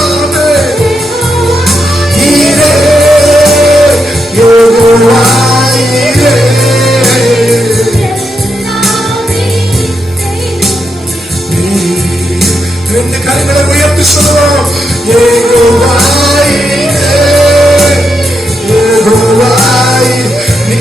ரெண்டு கரங்களை உயர்த்தி சொல்லுவோம்.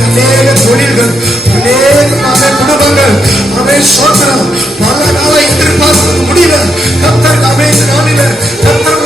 அநேக தொழில்கள் அநேக குடும்பங்கள் அவை சோதனம் பல நாளை எதிர்பார்க்க முடியல. கர்த்தர் அமைந்த நாளில கர்த்தர்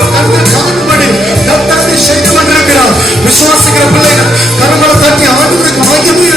காணும்படி கர்த்தர் செய்து கொண்டிருக்கிறார். விசுவாசிக்கிற பிள்ளைகள் கரங்களை தட்டி ஆண்டுகளுக்கு வாங்கி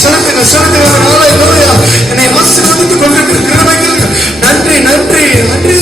செலுத்துங்க செலுத்துகிற நாளை லோயா என்னை ஆசீர்வதித்துக் கொண்டிருக்கிற கிருபைகளுக்கு நன்றி நன்றி நன்றி.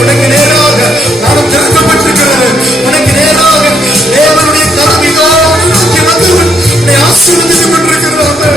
உனக்கு நேராக நானும் திறக்கப்பட்டிருக்கிறது. உனக்கு நேராக தேவனுடைய கரமிதோ நோக்கி வந்து உன்னை ஆசீர்வதித்துக் கொண்டிருக்கிறது.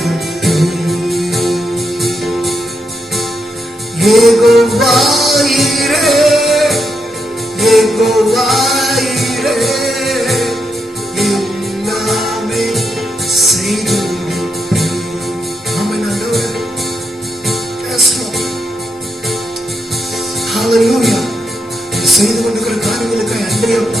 செய்து கொண்டிருக்கிற காரியங்களுக்கு அன்றையப்பா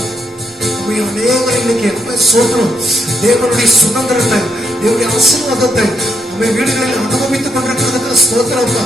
அநேகர் இன்னைக்கு சோதனம் தேவனுடைய சுதந்திரத்தை தேவனுடைய ஆசீர்வாதத்தை நம்ம வீடுகளில் அனுபவித்துக் கொண்டிருக்கிறதுக்கு ஸ்தோத்திரப்பா.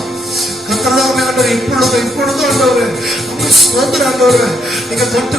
கர்த்தராகிய ஆண்டவரே இப்பொழுது ஆண்டவரே நம்ம ஸ்தோத்திரம் ஆண்டவரே நீங்க தொட்டு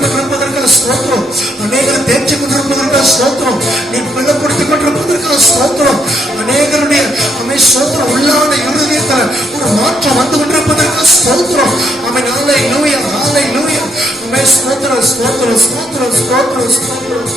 கொண்டிருப்பதற்காக ஸ்தோத்திரம். அநேகரை தேர்ச்சி கொண்டிருப்பதற்காக ஸ்தோத்திரம். நீ பிள்ளப்படுத்திக் கொண்டிருப்பதற்காக ஸ்தோத்திரம். அநேகருடைய அமை ஸ்தோத்திரம் உள்ளான இருதயத்துல ஒரு மாற்றம் வந்து கொண்டிருப்பதற்காக ஸ்தோத்திரம். அவன் ஹல்லேலூயா ஹல்லேலூயா அமை ஸ்தோத்திரம் ஸ்தோத்திரம் ஸ்தோத்திரம் ஸ்தோத்திரம் ஸ்தோத்திரம்.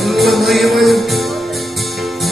எல்லா மகிமையும்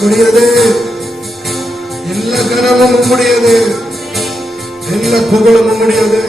உம்முடையது, எல்லா கனமும் உம்முடையது, எல்லா புகழும் உம்முடையது.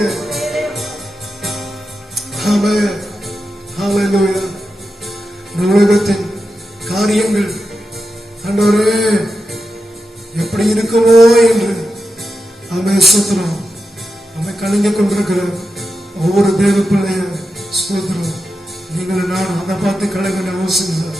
ஆமென் ஹல்லேலூயா. இந்த உலகத்தின் காரியங்கள் ஆண்டவரே எப்படி இருக்குமோ என்று ஆமென் ஸ்தோத்திரம். நம்மை கலங்கிக் கொண்டிருக்கிற ஒவ்வொரு தேவ பிள்ளைய ஸ்தோத்திரம். நீங்கள் நான் அதை பார்த்து கலங்கின அவசியம் இல்லை.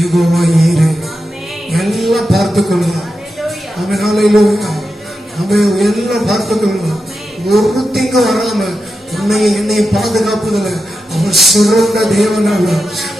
யெகோவா ஈரே எல்லாம் பார்த்துக் கொள்ளலாம். ஆமென் ஹல்லேலூயா. ஆமென் எல்லாம் பார்த்துக் கொள்ளலாம். ஒரு தீங்கு வராம உன்னையும் என்னையும் பாதுகாப்பதில் அவர் சிறந்த தேவன் அல்ல.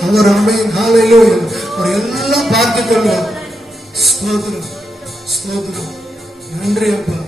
அவர் அம்மையின் ஹல்லேலூயா அவர் எல்லாம் பார்த்துக் கொள்வார். ஸ்தோத்திரம் ஸ்தோத்திரம். நன்றி அப்பா.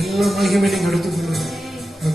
எல்லா மகிமை நீங்க எடுத்துக் கொள்ளுங்க.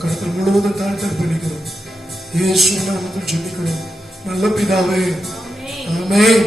கருத்தில் முழுவதும் தாழ்த்தல் பண்ணிக்கிறோம். இயேசுவின் நாமத்தில் ஜெபிக்கிறோம் நல்ல பிதாவே. ஆமென்.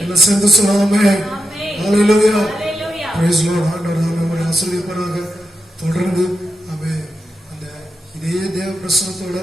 என்ன சேர்ந்து சொல்லாமே ஹல்லேலூயா. Price Lord. ஆண்டவர் நம்மை ஆசீர்வதிப்பாராக. தொடர்ந்து அந்த இதே தேவ பிரசன்னத்தோட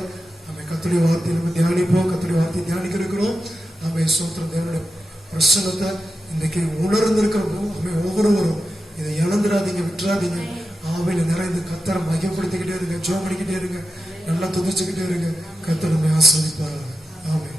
கர்த்தருடைய வார்த்தையை நம்ம தியானிப்போம். கர்த்தருடைய வார்த்தையை தியானிக்க இருக்கிறோம். ஸ்தோத்திரம். தேவனுடைய பிரசன்னத்தை இன்றைக்கு உணர்ந்திருக்கிறப்போ ஒவ்வொருவரும் இதை இழந்துடாதீங்க, விட்டுறாதீங்க. ஆவியில நிறைந்து கர்த்தரை மையப்படுத்திக்கிட்டே இருங்க, ஜெபம் பண்ணிக்கிட்டே இருங்க, நல்லா துதிச்சுக்கிட்டே இருங்க. கர்த்தர் நம்மை ஆசீர்வதிப்பாராக. ஆமென்.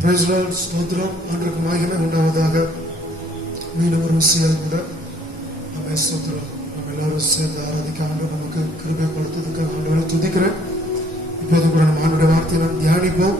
Praise Lord. ஸ்தோத்திரம். ஆண்டவருக்கு மகிமை உண்டாவதாக. மீண்டும் ஒரு விஷயம் கூட ஸ்தோத்திரம். நம்ம எல்லாரும் சேர்ந்து ஆராதிக்க ஆண்டவர் நமக்கு கிருபை கொடுத்ததுக்கு ஆண்டவரை துதிக்கிறேன். இப்போது கூட நம்ம ஆண்டவருடைய வார்த்தையை தியானிப்போம்.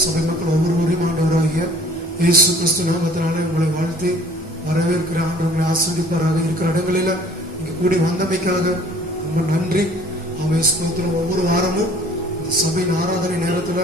சபை மக்கள் ஒவ்வொருவரையும் ஆண்டவராகிய இயேசு கிறிஸ்து நாமத்தினாலே உங்களை வாழ்த்தி வரவேற்கிற ஆண்டவர்களை ஆசீர்வதிப்பாராக. இருக்கிற இடங்களில் இங்க கூடி வந்தமைக்காக ரொம்ப நன்றி. ஸ்தோத்திரம். ஒவ்வொரு வாரமும் இந்த சபையின் ஆராதனை நேரத்தில்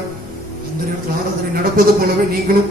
அந்த நேரத்தில் ஆராதனை நடப்பது போலவே நீங்களும்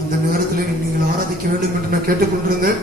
அந்த நேரத்தில் நீங்கள் ஆராதிக்க வேண்டும் என்று நான் கேட்டுக்கொண்டிருந்தேன்.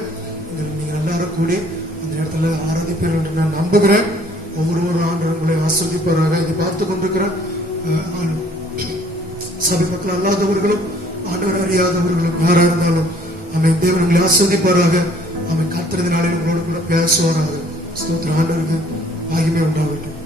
நீங்கள் எல்லாரும் கூடி அந்த நேரத்தில் ஆராதிப்பீர்கள் என்று நான் நம்புகிறேன். ஒவ்வொரு ஆண்டவர் உங்களை ஆசீர்வதிப்பாராக. இதை பார்த்து கொண்டிருக்கிற சபை மக்கள் அல்லாதவர்களும் ஆண்டவர் அறியாதவர்களும் யாரா இருந்தாலும் தேவன் உங்களை ஆசீர்வதிப்பாராக. கர்த்தரது நாளில் உங்களோடு கூட பேசுவாராக. ஸ்தோத்திரம். ஆண்டவருக்கு மகிமை உண்டாகட்டும்.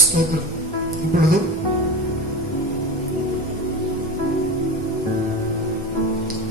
ஸ்தோத்திரம். இப்பொழுதும்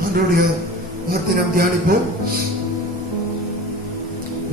ஆண்டவருடைய வார்த்தை நாம் தியானிப்போம்.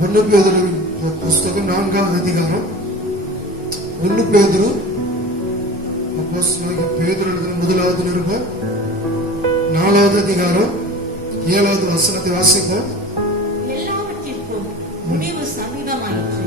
1 பேதுரு புஸ்தகம் 4ஆம் அதிகாரம். 1 பேதுரு பேதுரு எழுதின முதலாவது நிருபம் 4ஆவது அதிகாரம் 7வது வசனத்தை வாசிப்போம். எல்லாவற்றிற்கும் முடிவு சமீபமாயிற்று.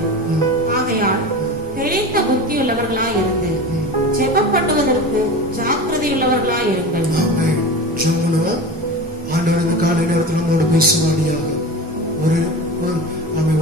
ஆகையால் தெளிந்த புத்தியுள்ளவர்களாய் இருந்து ஜெபம் பண்ணுவதற்கு ஜாக்கிரதையுள்ளவர்களாய் இருங்கள். ஆண்டவர் இந்த காலை நேரத்தில் நம்மோடு பேசுவாடியாக.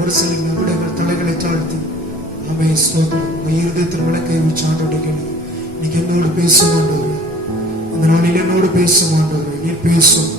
ஒரு சில நிமிடங்கள் தலைகளை தாழ்த்தி இருதயத்தில் விளக்கை வச்சு ஆண்டோட இன்னைக்கு என்னோடு பேச மாட்டவர். இந்த நாளில் என்னோடு பேச மாட்டவர். நீ பேசும்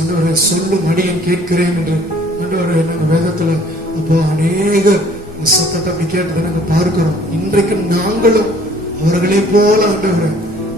ஆண்டவரை சொல்லும் அடியேன் கேட்கிறேன் என்று ஆண்டவரை நாங்கள் வேதத்துல அப்போ அநேக சத்தத்தை அப்படி கேட்டதை நாங்கள் பார்க்கிறோம். இன்றைக்கு நாங்களும் அவர்களே போல ஆண்டவரை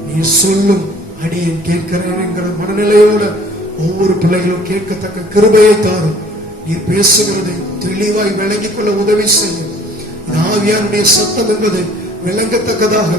நீ சொல்லும் அடியேன் கேட்கிறேன் என்கிற மனநிலையோட ஒவ்வொரு பிள்ளைகளும் கேட்கத்தக்க கிருபையை தாரும். நீ பேசுகிறதை தெளிவாய் விளங்கிக் கொள்ள உதவி செய்யும். ஆவியானுடைய சத்தம் என்பது விளங்கத்தக்கதாக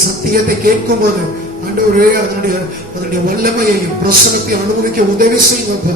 சத்தியத்தை கேட்கும் போது ஆண்டவரே அதனுடைய வல்லமையையும் பிரசனத்தை அனுபவிக்க உதவி செய்யும்.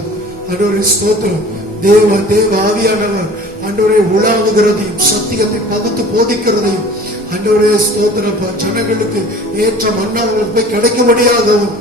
ஆண்டவரே ஸ்தோத்திரம். தேவ ஆவியானவர் ஆண்டவரே உலாவுகிறதையும் சத்தியத்தை பகுத்து போதிக்கிறதையும் ஆண்டவரே ஸ்தோத்திரப்பா ஜனங்களுக்கு ஏற்ற மன்னாவுக்கு போய் கிடைக்கும்படியாகவும்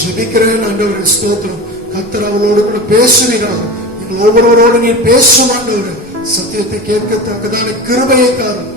ஜெபிக்கிறேன். ஆண்டவரே ஸ்தோத்திரம். கர்த்தர் அவளோடு கூட பேசுகிறார். நீங்கள் ஒவ்வொருவரோடு நீ பேசும் ஆண்டவரே சத்தியத்தை கேட்கத்தக்கதான கிருபையை தாரும்.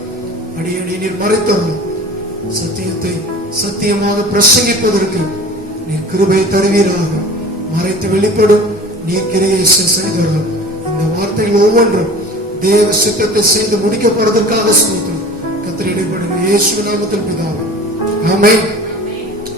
அடியேனை நீர் மறைத்தரணும். சத்தியத்தை சத்தியமாக பிரசங்கிப்பதற்கு நீர் கிருபையை தருவீராக. மறைத்து வெளிப்படும் நீர் கிரியை செய்தவர்கள். இந்த வார்த்தைகள் ஒவ்வொன்றும் தேவ சித்தத்தை செய்து முடிக்கப்படுவதற்காக ஸ்தோத்திரம். கர்த்தர் இடைப்படுகிற இயேசு நாமத்தில் பிதாவே ஆமென்.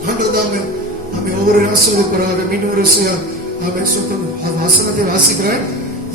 ஆண்டவரே ஆமென். ஒவ்வொரு ஆசீர்வதிப்பாராக. மீண்டும் ஒரு வசனத்தை வாசிக்கிறேன்.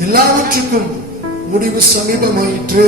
எல்லாவற்றுக்கும் முடிவு சமீபமாயிற்று.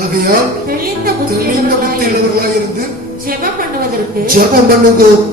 ஆகையால் தெளிந்த புத்தியுள்ளவர்களாய் இருந்து ஜெபம்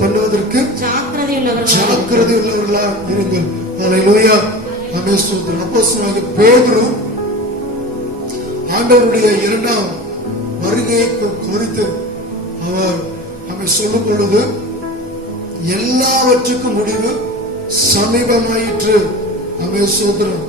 பண்ணுவதற்கு ஜாக்கிரதை உள்ளவர்களாய் இருங்கள். ஹல்லேலூயா. ஆமென். ஸ்தோத்திரம். அப்போஸ்தலனாகிய பேதுரு ஆண்டவருடைய 2ஆம் வருகையை குறித்து அவர் சொல்லும் பொழுது எல்லாவற்றுக்கும் முடிவு சமீபமாயிற்று. ஆமென். ஸ்தோத்திரம்.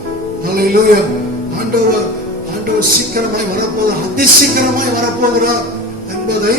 ஹல்லேலூயா. ஆண்டவர் சீக்கிரமாய் வரப்போகிறார், அதிசீக்கிரமாய் வரப்போகிறார் என்பதை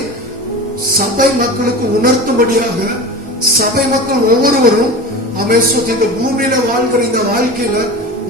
சபை மக்களுக்கு உணர்த்தும்படியாக சபை மக்கள் ஒவ்வொருவரும் இந்த பூமியில வாழ்கிற இந்த வாழ்க்கையில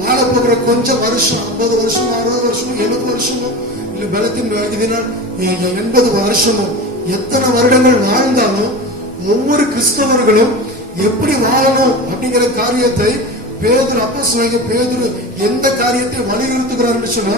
வாழப்போகிற கொஞ்சம் வருஷம் 50 வருஷம் 60 வருஷம் 70 வருஷமோ இல்ல பலத்தின் இதனால் 80 வருஷமோ எத்தனை வருடங்கள் வாழ்ந்தாலும் ஒவ்வொரு கிறிஸ்தவர்களும் எப்படி வாழணும் அப்படிங்கிற காரியத்தை பேதுரு அப்போஸ்தலனாகிய பேதுரு எந்த காரியத்தை வலியுறுத்துகிறார் சொன்னா,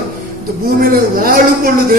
இந்த பூமியில வாழும் பொழுது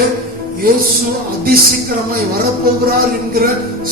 இயேசு அதிசீக்கிரமாய் வரப்போகிறார் என்கிற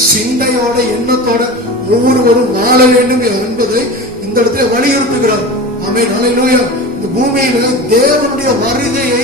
சிந்தையோட எண்ணத்தோட ஒவ்வொருவரும் வாழ வேண்டும் என்பதை இந்த இடத்துல வலியுறுத்துகிறார். ஆமென், ஹல்லேலூயா. இந்த பூமியில தேவனுடைய வருகையை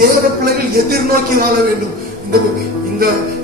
தேவ பிள்ளைகள் எதிர்நோக்கி வாழ வேண்டும்.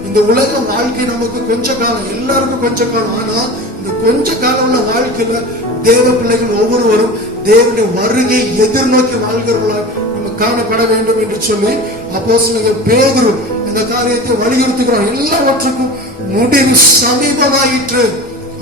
இந்த உலக வாழ்க்கை நமக்கு கொஞ்ச காலம், எல்லாருக்கும் கொஞ்ச காலம். ஆனா இந்த கொஞ்ச காலம் உள்ள வாழ்க்கையில தேவ பிள்ளைகள் ஒவ்வொருவரும் தேவனுடைய வருகை எதிர்நோக்கி வாழ்கிறவர்களாக நம்ம காணப்பட வேண்டும் என்று சொல்லி அப்போஸ்தலர் பேதுரு இந்த காரியத்தை வலியுறுத்துகிறார். எல்லாவற்றுக்கும் முடிவு சமீபமாயிற்று.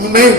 ஆமென்.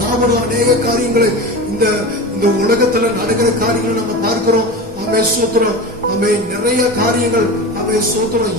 நாம அநேக காரியங்களை இந்த உலகத்துல நடக்கிற காரியங்களை நம்ம பார்க்கிறோம். ஆமென், ஸ்தோத்திரம். ஆமென். நிறைய காரியங்கள் ஆமென், ஸ்தோத்திரம்.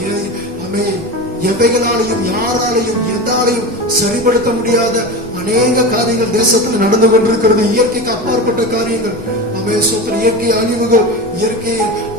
ஆமென். எவைகளாலையும் யாராலையும் எதாலையும் சரிப்படுத்த முடியாத அநேக காரியங்கள் தேசத்தில் நடந்து கொண்டிருக்கிறது. இயற்கைக்கு அப்பாற்பட்ட காரியங்கள். ஆமென், ஸ்தோத்திரம். இயற்கை அழிவுகள்,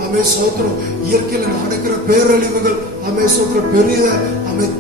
ஆமென், ஸ்தோத்திரம். இயற்கையில நடக்கிற பேரழிவுகள். ஆமென், ஸ்தோத்திரம். பெரிய ஆமென்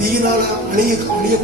தீயினால அழியக்கூடிய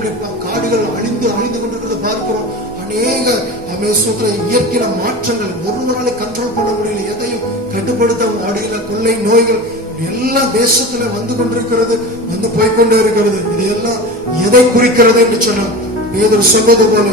காடுகள் அழிந்து கொண்டிருக்கிறத பார்க்கிறோம். அநேக ஆமென், ஸ்தோத்திரம். இயற்கையில மாற்றங்கள் ஒருவரால கண்ட்ரோல் பண்ண முடியல, எதையும் கட்டுப்படுத்த முடியல. கொள்ளை நோய்கள் எல்லாம் தேசத்துல வந்து கொண்டிருக்கிறது, வந்து போய்கொண்டே இருக்கிறது. இது எல்லாம் எதை குறிக்கிறது என்று சொன்னால் பேதுரு சொல்வது போல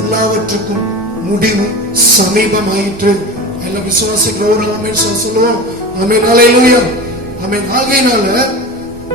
எல்லாவற்றுக்கும் முடிவு சமீபமாயிற்று. எல்லாம் விசுவாசிக்கிறோம். ஆமென் சொல்லுவோம். ஆமென், ஹல்லேலூயா. ஆமென். ஆகையினால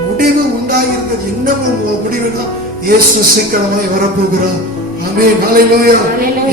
முடிவு உண்டாயிருக்கிறது. என்னமும் முடிவுனா இயேசு சீக்கிரமாய் வரப்போகிறார். ஆமென், ஹல்லேலூயா.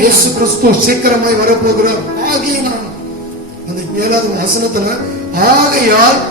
இயேசு கிறிஸ்து சீக்கிரமாய் வரப்போகிறார். ஆகையினால் அந்த 7வது வசனத்துல ஆகையால்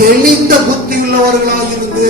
தெளிந்த புத்தி உள்ளவர்களாயிருந்து.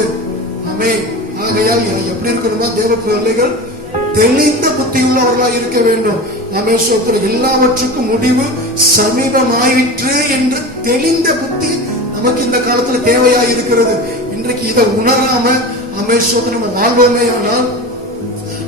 ஆமென். ஆகையால் எப்படி இருக்கணுமா? தேவ பிள்ளைகள் தெளிந்த புத்தி உள்ளவர்களாய் இருக்க வேண்டும். ஆமென், ஸ்தோத்திரம். எல்லாவற்றுக்கும் முடிவு சமீபமாயிற்று என்று தெளிந்த புத்தி நமக்கு இந்த காலத்துல தேவையா இருக்கிறது. இன்றைக்கு இதை உணராம ஆமென், ஸ்தோத்திரம், நம்ம வாழ்வோமே ஆனால்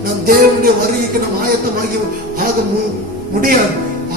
நம் தேவனுடைய வருகைக்கு நாம் ஆயத்தமாகி ஆக முடியாது.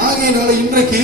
ஆகையினால இன்றைக்கு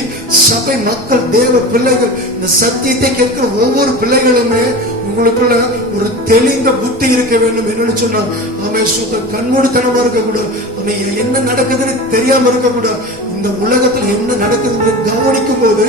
சபை மக்கள், தேவ பிள்ளைகள், இந்த சத்தியத்தை கேட்கிற ஒவ்வொரு பிள்ளைகளுமே உங்களுக்குள்ள ஒரு தெளிந்த புத்தி இருக்க வேண்டும். என்னன்னு சொன்னா ஆமென், ஸ்தோத்திரம், கண்மூடித்தனமா இருக்கக்கூடாது. ஆமென், என்ன நடக்குதுன்னு தெரியாம இருக்கக்கூடாது. இந்த உலகத்துல என்ன நடக்குதுன்னு கவனிக்கும் போது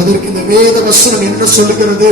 அதற்கு இந்த வேத வசனம் என்ன சொல்லுகிறது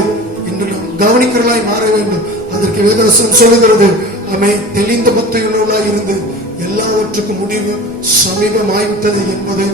என்று நாம் கவனிக்கிறவர்களாய் மாற வேண்டும். அதற்கு வேத வசனம் சொல்லுகிறது ஆமென், தெளிந்த புத்தியுள்ளவர்களாய் இருந்து எல்லாவற்றுக்கும் முடிவு சமீபமாய்விட்டது என்பதை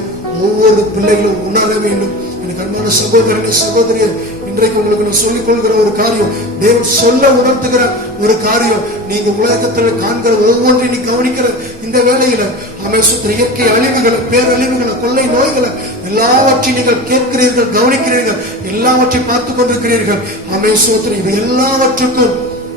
ஒவ்வொரு பிள்ளைகளும் உணர வேண்டும். எனக்கு அன்பான சகோதரனே, சகோதரியே, இன்றைக்கு உங்களுக்கு நான் சொல்லிக் கொள்கிற ஒரு காரியம், தேவன் சொல்ல உணர்த்துகிற ஒரு காரியம், நீங்க உலகத்தில் காண்கிற ஒவ்வொன்றையும் நீ கவனிக்கிற இந்த வேளையில ஆமென், இயற்கை அழிவுகளை, பேரழிவுகளை, கொள்ளை நோய்களை எல்லாவற்றையும் நீங்கள் கேட்கிறீர்கள், கவனிக்கிறீர்கள், எல்லாவற்றையும் பார்த்து கொண்டிருக்கிறீர்கள். ஆமென், ஸ்தோத்திரம். இவை எல்லாவற்றுக்கும்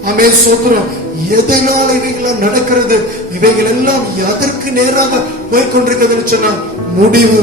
ஆமென், ஸ்தோத்திரம், எதனால இவைகள் நடக்கிறது, இவைகள் எல்லாம் எதற்கு நேராக போய்கொண்டிருக்கிறது சொன்னால் முடிவு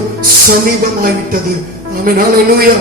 சமீபமாய்விட்டது. ஆமென், ஹல்லேலூயா,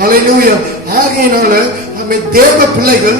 ஹல்லேலூயா. ஆகையினால ஆமென், தேவ பிள்ளைகள்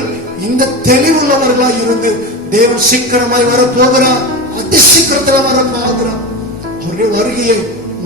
இந்த தெளிவுள்ளவர்களாய் இருந்து தேவன் சீக்கிரமாய் வரப்போகிறார், அதிசீக்கிரத்தில் வரப்போகிறார். அவருடைய வருகையை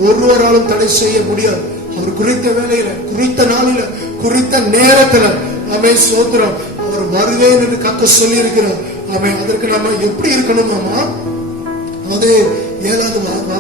ஒருவராலும் தடை செய்ய முடியாது. அவர் குறித்த வேளையில, குறித்த நாளில, குறித்த நேரத்துல ஆமென், ஸ்தோத்திரம், அவர் வருவேன் என்று கர்த்தர் சொல்லி இருக்கிறார். ஆமென். அதற்கு நாம எப்படி இருக்கணுமாமா? அது 7வது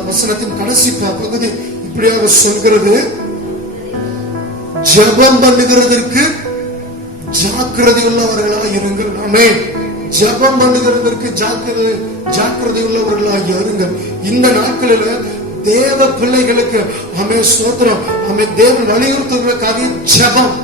வசனத்தின் கடைசி பகுதி இப்படியாக சொல்கிறது, ஜெபம் பண்ணுகிறதற்கு ஜாக்கிரதை உள்ளவர்களாக இருங்கள். ஆமென். ஜெபம் பண்ணுகிறதற்கு ஜாக்கிரதை உள்ளவர்களாக இருங்கள். இந்த நாட்களில் தேவ பிள்ளைகளுக்கு ஆமென், ஸ்தோத்திரம், ஆமென், தேவன் வலியுறுத்துகிற காரியம் ஜெபம்.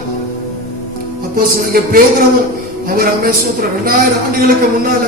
அப்போஸ்தலனாகிய பேதுருவும் அவர் ஆமென், ஸ்தோத்திரம், 2000 ஆண்டுகளுக்கு முன்னால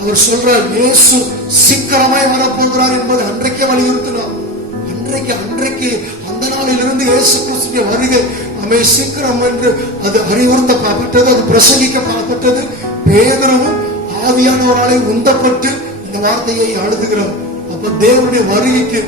அவர் சொல்றார், இயேசு சீக்கிரமாய் வரப்போகிறார் என்பதை அன்றைக்கே வலியுறுத்தினார். அன்றைக்கு அந்த நாளிலிருந்து இயேசு கிறிஸ்துவின் வருகை ஆமென் சீக்கிரம் என்று அது அறிவுறுத்தப்பட்டது, அது பிரசங்கிக்கப்பட்டது. பேதுருவும் ஆவியானவராலே உந்தப்பட்டு இந்த வார்த்தையை எழுதுகிறார். அப்ப தேவனுடைய வருகைக்கு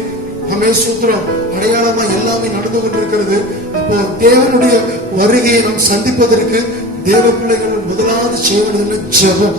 ஆமென், ஸ்தோத்திரம், அடையாளமா எல்லாமே நடந்து கொண்டிருக்கிறது. அப்போ தேவனுடைய வருகையை நாம் சந்திப்பதற்கு தேவ பிள்ளைகள் முதலாவது செய்ய வேண்டியது ஜெபம்.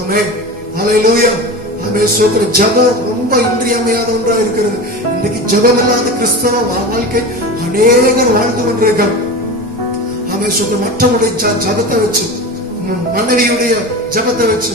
ஆமென், ஹல்லேலூயா. ஆமென், ஸ்தோத்திரம். ஜெபம் ரொம்ப இன்றியமையாத ஒன்றா இருக்கிறது. இன்னைக்கு ஜெபம் இல்லாத கிறிஸ்தவ வாழ்க்கை அநேகர் வாழ்ந்து கொண்டிருக்காங்க. ஆமென், ஸ்தோத்திரம். மற்றவருடைய ஜெபத்தை வச்சு, மனைவியுடைய ஜெபத்தை வச்சு,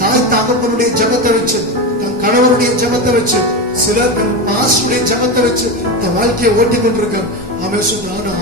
தாய் தகப்பனுடைய ஜெபத்தை வச்சு, தன் கணவனுடைய ஜெபத்தை வச்சு, சிலர் தன் பாஸ்டருடைய ஜெபத்தை வச்சு தன் வாழ்க்கையை ஓட்டி கொண்டிருக்காங்க. ஆமென்.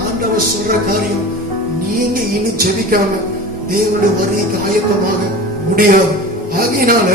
ஆண்டவர் சொல்ற காரியம், நீங்க இனி ஜெபிக்காம தேவனுடைய வருகைக்கு ஆயத்தமாக முடியாது. ஆகையினால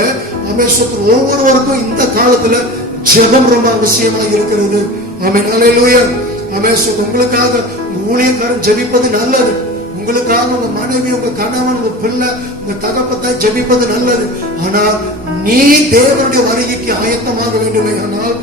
ஆமென், ஒவ்வொருவருக்கும் இந்த காலத்துல ஜெபம் ரொம்ப அவசியமா இருக்கிறது. ஆமென். ஹல்லேலூயா. ஆமென். உங்களுக்காக ஊழியக்காரன் ஜெபிப்பது நல்லது. உங்களுக்காக உங்க மனைவி, உங்க கணவன், உங்க பிள்ளை, உங்க தகப்பத்தை ஜெபிப்பது நல்லது. ஆனால் நீ தேவனுடைய வருகைக்கு ஆயத்தமாக வேண்டுமே ஆனால்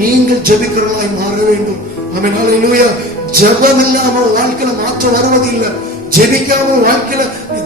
நீங்கள் ஜெபிக்கிறவர்களாய் மாற வேண்டும். ஆமென். ஹல்லேலூயா. ஜெபம் இல்லாம வாழ்க்கையில மாற்றம் வருவதில்லை. ஜெபிக்காம வாழ்க்கையில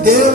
தேவ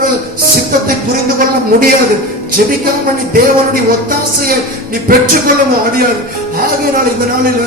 சித்தத்தை புரிந்து கொள்ள முடியாது. ஜெபிக்காம நீ தேவனுடைய ஒத்தாசையை நீ பெற்றுக்கொள்ள முடியாது. ஆகையினால் இந்த நாளில்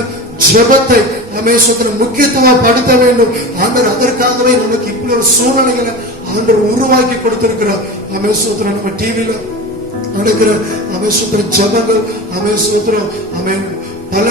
ஜெபத்தை ஆமென் முக்கியத்துவப்படுத்த வேண்டும். ஆண்டவர் அதற்காகவே நமக்கு இப்படி ஒரு சூழ்நிலைகளை ஆண்டவர் உருவாக்கி கொடுத்திருக்கிறார். ஆமென். நம்ம டிவியில நடக்கிற ஆமென் ஜெபங்கள் ஆமென் ஆமென் பல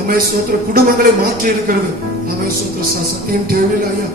ஆமென் குடும்பங்களை மாற்றி இருக்கிறது. ஆமென். சத்தியம் டிவியில ஐயா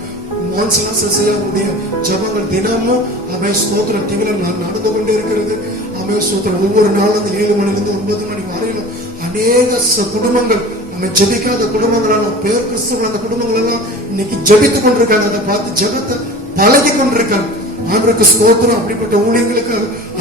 மோன்சலாசையாவுடைய ஜெபங்கள் தினமும் ஆமென் ஸ்தோத்திரம் டிவியில நடந்து கொண்டே இருக்கிறது. ஆமென். ஒவ்வொரு நாளும் 7 மணிலிருந்து 9 மணி வரையிலும் அநேக குடும்பங்கள் அவன் ஜெபிக்காத குடும்பங்களான பேர் கிறிஸ்துவ அந்த குடும்பங்கள் எல்லாம் இன்னைக்கு ஜெபித்துக் கொண்டிருக்காங்க. அதை பார்த்து ஜெபத்தை பழகி கொண்டிருக்காங்க. ஆண்டவருக்கு ஸ்தோத்திரம். அப்படிப்பட்ட ஊழியர்களுக்கு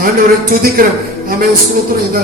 ஆண்டவரை துதிக்கிறேன். ஆமென். ஸ்தோத்திரம். இத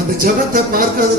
அந்த ஜெபத்தை பார்க்காத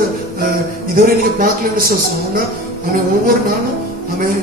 இதுவரை நீங்க பார்க்கலன்னு சொன்னா அவன் ஒவ்வொரு நாளும் அவன்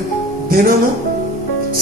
தினமும்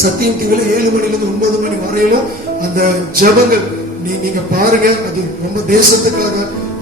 சத்தியம் டிவில 7 மணிலிருந்து 9 மணி வரையிலும் அந்த ஜெபங்கள் நீங்க பாருங்க. அது ரொம்ப தேசத்துக்காக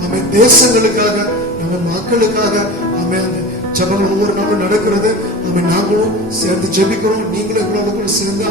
அவன் தேசங்களுக்காக நம்ம மக்களுக்காக அவன் அந்த ஜெபங்கள் ஒவ்வொரு நாளும் நடக்கிறது. அவன் நாங்களும் சேர்ந்து ஜெபிக்கிறோம். நீங்களும் எங்களோட சேர்ந்து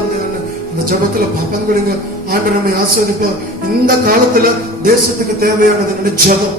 அந்த ஜெபத்துல பங்கெடுங்க. ஆண்டவர் நம்மை ஆசீர்வதிப்பார். இந்த காலத்துல தேசத்துக்கு தேவையானது ஜெபம்.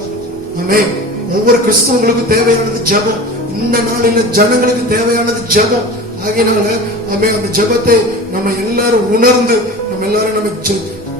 ஆமென். ஒவ்வொரு கிறிஸ்தவங்களுக்கும் தேவையானது ஜெபம். இந்த நாளில ஜனங்களுக்கு தேவையானது ஜெபம். ஆகையினால ஆமென் அந்த ஜெபத்தை நம்ம எல்லாரும் உணர்ந்து நம்ம எல்லாரும் நம்ம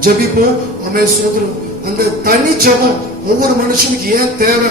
ஜெபிப்போம். ஆமென். சோதரம் அந்த தனி ஜெபம் ஒவ்வொரு மனுஷனுக்கு ஏன் தேவை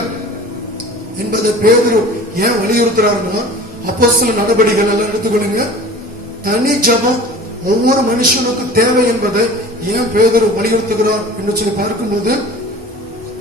என்பதை பேதுரு ஏன் வலியுறுத்துறாருன்னா, அப்போஸ்தலர் நடபடிகள் எல்லாம் எடுத்துக்கொள்ளுங்க. தனி ஜெபம் ஒவ்வொரு மனுஷனுக்கும் தேவை என்பதை ஏன் பேதுரு வலியுறுத்துகிறார் என்று சொல்லி பார்க்கும்போது,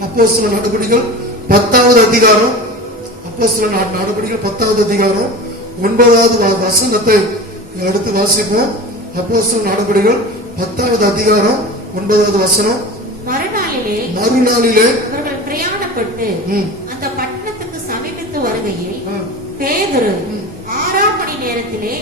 அப்போஸ்தலர் நடபடிகள் 10வது அதிகாரம், அப்போஸ்தலர் நடபடிகள் 10வது அதிகாரம் 9வது வசனத்தை அடுத்து வாசிப்போம். அப்போஸ்தலர் நடபடிகள் 10வது அதிகாரம் 9வது வசனம். மறுநாளிலே அவர்கள் பிரயாணப்பட்டு அந்த பட்டணத்துக்கு சமீபித்து வருகையில் பேதுரு 6ஆம் மணி நேரத்திலே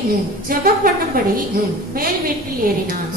ஜெபம் பண்ணும்படி மேல் வீட்டில் ஏறினான்.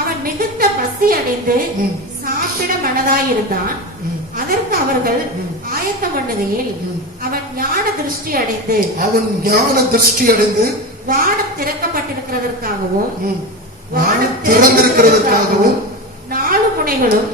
அவன் மிகுந்த பசி அடைந்து சாப்பிட மனதாயிருந்தான். அதற்கு அவர்கள் ஆயத்தம் பண்ணுகையில் அவன் ஞான திருஷ்டி அடைந்து வானம் திறக்கப்பட்டிருக்கிறதற்காகவும் திறந்திருக்கிறதற்காகவும் 4 முனைகளும்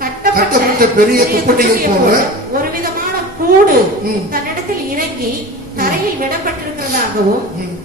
கட்டப்பட்ட பெரிய குப்பைகள் போல ஒரு விதமான கூடு தன்னிடத்தில் இறங்கி தரையில் விடப்பட்டிருக்கிறதாகவும்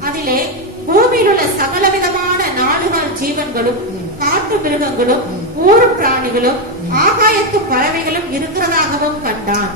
அதிலே பூமியில் உள்ள சகல விதமான 4 ஜீவன்களும் காட்டு மிருகங்களும் ஊரும் பிராணிகளும் ஆகாயத்து பறவைகளும் இருக்கிறதாகவும் கண்டான்.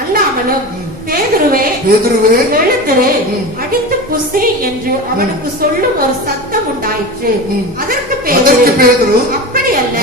அல்லாமலும் பேதுருவே எழுந்திரு, அடித்து புசி என்று அவனுக்கு சொல்லும் ஒரு சத்தம் உண்டாயிற்று. அதற்கு பேதுரு அப்படி அல்ல,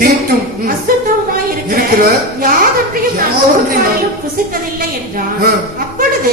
தீட்டும் அசுத்தமாய் இருக்கிற யாதொன்றையும் நான் ஒரு நாளிலும் புசித்ததில்லை என்றான். அப்பொழுது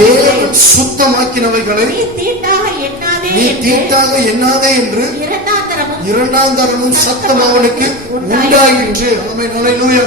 தேவன் சுத்தமாக்கினவைகளை நீ தீட்டாக எண்ணாதே என்று இரண்டாம் தரமும் சத்தம் அவனுக்கு உண்டாயிற்று. ஆமென். ஹல்லேலூயா.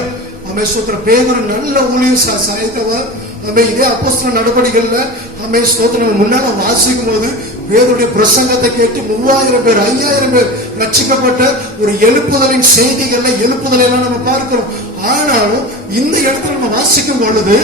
ஆமென். ஸ்தோத்திரம். பேதுரு நல்ல ஊழியம் சாய்த்தவர். ஆமென். இதே அப்போஸ்தலர் நடபடிகள்ல ஆமென் ஸ்தோத்திரம் முன்னால வாசிக்கும் போது பேதுருடைய பிரசங்கத்தை கேட்டு 3000 பேர் 5000 பேர் ரட்சிக்கப்பட்ட ஒரு எழுப்புதலின் செய்திகள்ல எழுப்புதலை எல்லாம் நம்ம பார்க்கிறோம். ஆனாலும் இந்த இடத்துல நம்ம வாசிக்கும் பொழுது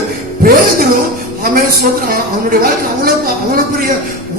பேதுரு ஆமென் ஸ்தோத்திரம் அவனுடைய வாழ்க்கை அவ்வளவு பெரிய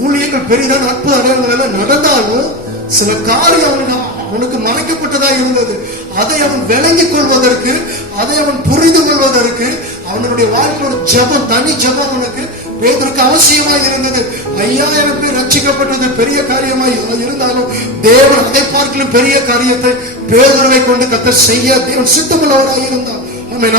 ஊழியங்கள் பெரிதான அற்புத அடையாளங்கள் எல்லாம் நடந்தாலும் சில காரியம் அவனுக்கு மறைக்கப்பட்டதா இருந்தது. அதை அவன் விளங்கிக் கொள்வதற்கு, அதை அவன் புரிந்து கொள்வதற்கு அவனுடைய வாழ்க்கையோட ஜெபம், தனி ஜெபம் அவனுக்கு பேதுருக்கு அவசியமா இருந்தது. 5000 பேர் ரட்சிக்கப்பட்டது பெரிய காரியமாய் இருந்தாலும் தேவன் அதை பார்க்கலும் பெரிய காரியத்தை பேதுருவை கொண்டு கர்த்தர் செய்ய தேவன் சித்தமுள்ளவராக இருந்தார். ஆமென்.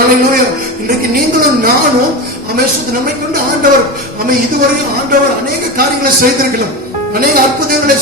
ஹல்லேலூயா. இன்றைக்கு நீங்களும் நானும் ஆமென் நம்மை கொண்டு ஆண்டவர் இதுவரையும் ஆண்டவர் அநேக காரியங்களை செய்திருக்கலாம், அநேக அற்புதங்களை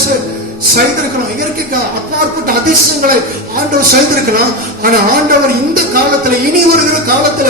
செய்திருக்கலாம், இயற்கைக்கு அப்பாற்பட்ட அதிசயங்களை ஆண்டவர் செய்திருக்கலாம். ஆனா ஆண்டவர் இந்த காலத்துல, இனி வருகிற காலத்துல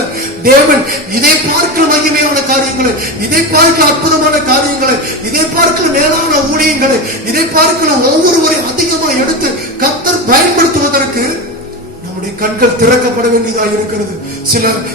தேவன் இதை பார்க்க மகிமையான காரியங்களை, இதை பார்க்க அற்புதமான காரியங்களை, இதை பார்க்க மேலான ஊழியங்களை, இதை பார்க்க ஒவ்வொருவரையும் அதிகமா எடுத்து கர்த்தர் பயன்படுத்துவதற்கு நம்முடைய கண்கள் திறக்கப்பட வேண்டியதாக இருக்கிறது.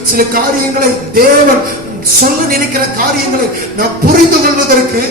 சில காரியங்களை தேவன் சொல்ல நினைக்கிற காரியங்களை நாம் புரிந்து கொள்வதற்கு,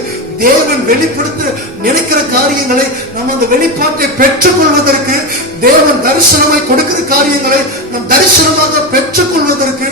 தேவன் வெளிப்படுத்த நினைக்கிற காரியங்களை நாம் அந்த வெளிப்பாட்டை பெற்றுக் கொள்வதற்கு, தேவன் தரிசனமாய் கொடுக்கிற காரியங்களை நாம் தரிசனமாக பெற்றுக் கொள்வதற்கு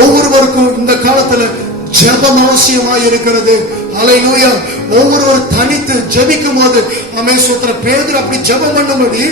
ஒவ்வொருவருக்கும் இந்த காலத்துல ஜெபம் அவசியமாய் இருக்கிறது. அல்லேலூயா. ஒவ்வொருவர் தனித்து ஜெபிக்கும் போது பேதுரு அப்படி ஜெபம் பண்ணும்படி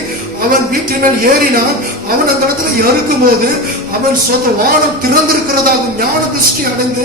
அவன் வீட்டின் மேல் ஏறினான். அவன் அந்த இடத்துல இருக்கும் போது அவன் வானம் திறந்திருக்கிறதாகவும், ஞான திருஷ்டி அடைந்து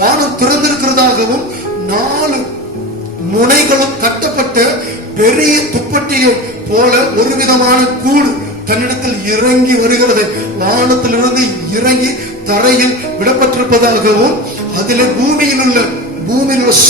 வானம் திறந்திருக்கிறதாகவும் 4 முனைகளும் கட்டப்பட்ட பெரிய துப்பட்டியை போல ஒரு விதமான கூடு தன்னிடத்தில் இறங்கி வருகிறது. வானத்திலிருந்து இறங்கி தரையில் விடப்பட்டிருப்பதாகவும், அதில் பூமியில் உள்ள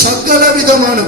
சகல விதமான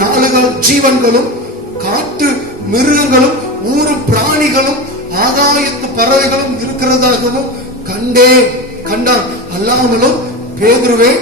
4 ஜீவன்களும், காட்டு மிருகங்களும், ஊரும் பிராணிகளும், ஆகாயத்து பறவைகளும் இருக்கிறதாகவும் கண்டான். அல்லாமலும் பேதுருவே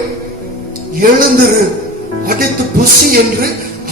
எழுந்திரு, அடித்து புசி என்று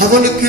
அவனுக்கு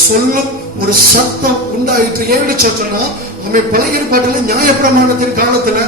சொல்லும் ஒரு சத்தம் உண்டாயிற்று. ஏன்னு சொன்னா, அவன் பழைய ஏற்பாட்டுல நியாயப்பிரமாணத்தின் காலத்துல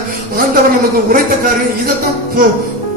ஆண்டவர் நமக்கு உரைத்த காரியம் இதைத்தான்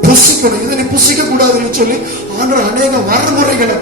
புசிக்கணும், இதை நீ புசிக்க கூடாதுன்னு சொல்லி ஆண்டவர் அநேக வரமுறைகளை,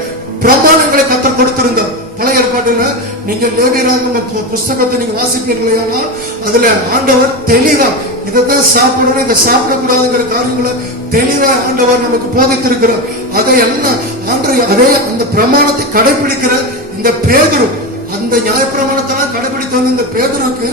பிரமாணங்களை கத்தர் கொடுத்திருந்தார். பழைய ஏற்பாட்டுல நீங்க லேவியராகம புஸ்தகத்தை நீங்க வாசிப்பீர்களா, அதுல ஆண்டவர் தெளிவா இதைத்தான் சாப்பிடணும், இதை சாப்பிடக்கூடாதுங்கிற காரியங்களை தெளிவா ஆண்டவர் நமக்கு போதித்திருக்கிறார். அதையெல்லாம் ஆண்டவர் அதே அந்த பிரமாணத்தை கடைபிடிக்கிற இந்த பேதுரு, அந்த நியாயப்பிரமாணத்தெல்லாம் கடைபிடித்து வந்த இந்த பேதுருக்கு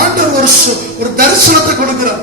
ஆண்டவர் ஒரு தரிசனத்தை கொடுக்கிறார்.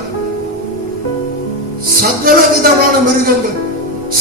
சகல விதமான மிருகங்கள்,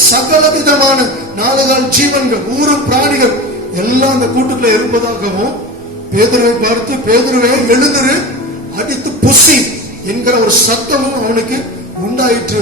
சகல விதமான 4 ஜீவன்கள், ஊரும் பிராணிகள் எல்லாம் அந்த கூட்டுக்குள்ள இருப்பதாகவும், பேதுருவை பார்த்து பேதுருவே எழுந்திரு, அடித்து புசி என்கிற ஒரு சத்தமும் அவனுக்கு உண்டாயிற்று.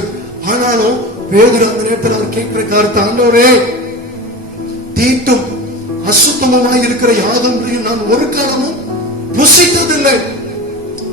ஆனாலும் பேதுரு அந்த நேரத்தில் அவர் கேட்கிற கருத்து, ஆண்டவரே, தீட்டும் அசுத்தமுமாய் இருக்கிற யாதொன்றையும் நான் ஒரு காலமும் புசித்ததில்லை.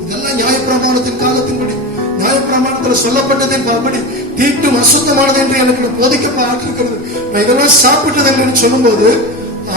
இதெல்லாம் நியாயப்பிரமாணத்தின் காலத்தின்படி, நியாயப்பிரமாணத்தில் சொல்லப்பட்டதின் படி தீட்டும் அசுத்தமானது என்று எனக்கு போதிக்கப்பட்டிருக்கிறது, நான் இதெல்லாம் சாப்பிட்டதில்லைன்னு சொல்லும்போது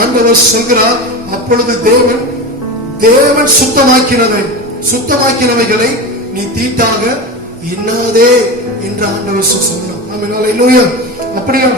ஆண்டவர் சொல்கிறார், அப்பொழுது தேவன் சுத்தமாக்கினவைகளை நீ தீட்டாக எண்ணாதே என்று ஆண்டவர் சொன்னார். அப்படியாக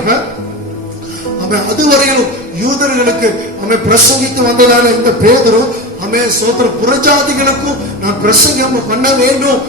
அதுவரையிலும் யூதர்களுக்கு பிரசங்கித்து வந்ததான இந்த பேதுரு புறஜாதிகளுக்கும் நான் பிரசங்கம் பண்ண வேண்டும்,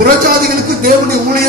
புறஜாதிகளுக்கு தேவனுடைய ஊழிய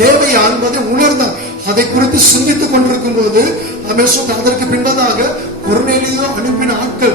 தேவை என்பதை உணர்ந்தார். அதை குறித்து சிந்தித்துக் கொண்டிருக்கும் போது அதற்கு பின்பதாக கொர்நேலியு அனுப்பின ஆட்கள்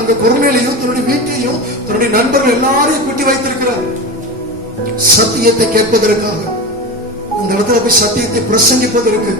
அந்த கொர்நேலியு தன்னுடைய வீட்டையும் தன்னுடைய நண்பர்கள் எல்லாரையும் கூட்டி வைத்திருக்கிறார் சத்தியத்தை கேட்பதற்காக. அந்த இடத்துல போய் சத்தியத்தை பிரசங்கிப்பதற்கு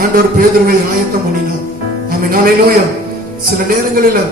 ஆண்டவர் பேதுருவை ஆயத்தம் பண்ணினார். அல்லேலூயா. சில நேரங்களில்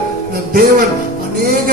தேவன் அநேக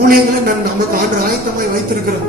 ஊழியங்களை நமக்கு ஆண்டவர் ஆயத்தமாய் வைத்திருக்கிறார்.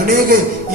அநேக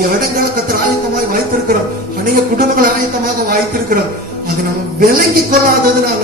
இடங்களை கத்தர் ஆயத்தமாய் வைத்திருக்கிறார். அநேக குடும்பங்களை ஆயத்தமாக வைத்திருக்கிறார். அதை நம்ம விளங்கி கொள்ளாததுனால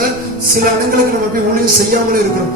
சில இடங்களுக்கு நம்ம போய் ஊழியம் செய்யாமலே இருக்கிறோம்,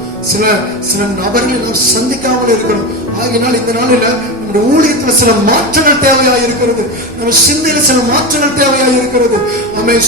சில நபர்களை நாம் சந்திக்காமலே இருக்கிறோம். ஆகினால் இந்த நாளில நம்முடைய ஊழியத்துல சில மாற்றங்கள் தேவையாக இருக்கிறது, நம்ம சிந்தையில சில மாற்றங்கள் தேவையாக இருக்கிறது.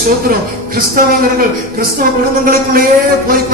சோத்திரம். கிறிஸ்தவர்கள் கிறிஸ்தவ குடும்பங்களுக்குள்ளேயே போய்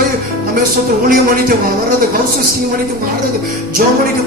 சோத்திரம் ஊழியம் பண்ணிட்டு வர்றது, கௌசியம் பண்ணிட்டு வர்றது, ஜோ பண்ணிட்டு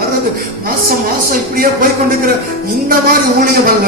வர்றது, மாசம் இப்படியே போய் கொண்டிருக்கிற இந்த மாதிரி ஊழியம் அல்ல.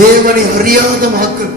தேவனை அறியாத மக்கள்,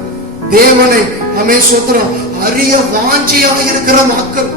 தேவனை சோத்திரம் அறிய வாஞ்சியாக இருக்கிற மக்கள்,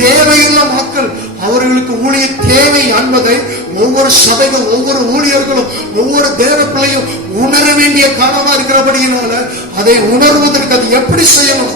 தேவையுள்ள மக்கள், அவர்களுக்கு ஊழிய தேவை என்பதை ஒவ்வொரு சபைகளும், ஒவ்வொரு ஊழியர்களும், ஒவ்வொரு தேவ பிள்ளையும் உணர வேண்டிய காலமா இருக்கிறபடியினால அதை உணர்வதற்கு அது எப்படி செய்யணும்,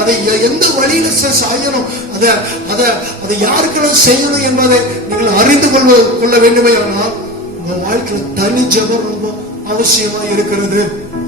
அதை எந்த வழியில செய்யணும், அதை யாருக்கெல்லாம் செய்யணும் என்பதை நீங்கள் அறிந்து கொள்ள வேண்டுமே. ஆனால் உங்க வாழ்க்கையில தனி ஜெபம் ரொம்ப அவசியமா இருக்கிறது.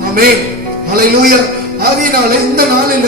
ஆமென். அல்லேலூயா. ஆகையினால இந்த நாளில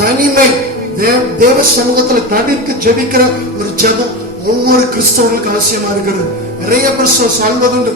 தனிமை, தேவ சமூகத்துல தனித்து ஜெபிக்கிற ஒரு ஜெபம் ஒவ்வொரு கிறிஸ்தவர்களுக்கு அவசியமா இருக்கிறது. நிறைய கிறிஸ்தவ சொல்வதுண்டு,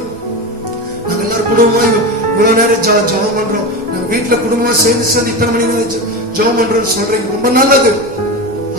நாங்க எல்லாரும் குடும்பமா இவ்வளவு நேரம் ஜெபம் பண்றோம், நம்ம வீட்டுல குடும்பமா சேர்ந்து இத்தனை மணி நேரம் ஜெபம் பண்றோம்னு சொல்றீங்க, ரொம்ப நல்லது.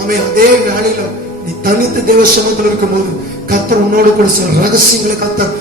ஆமென். அதே வேளையில நீ தனித்து தேவ சமூகத்தில் இருக்கும்போது கர்த்தர் உன்னோடு கூட சில ரகசியங்களை கர்த்தர்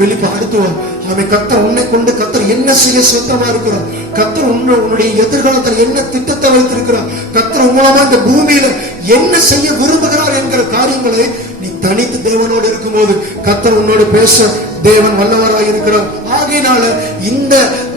வெளிப்படுத்துவார். ஆமென். கர்த்தர் உன்னை கொண்டு கர்த்தர் என்ன செய்ய சுத்தமா இருக்கிறார், கர்த்தர் உன்னுடைய எதிர்காலத்தில் என்ன திட்டத்தை வைத்திருக்கிறார், கர்த்தர் மூலமா இந்த பூமியில என்ன செய்ய விரும்புகிறார் என்கிற காரியங்களை நீ தனித்து தேவனோடு இருக்கும்போது கர்த்தர் உன்னோடு பேச தேவன் வல்லவராக இருக்கிறார். ஆகையினால இந்த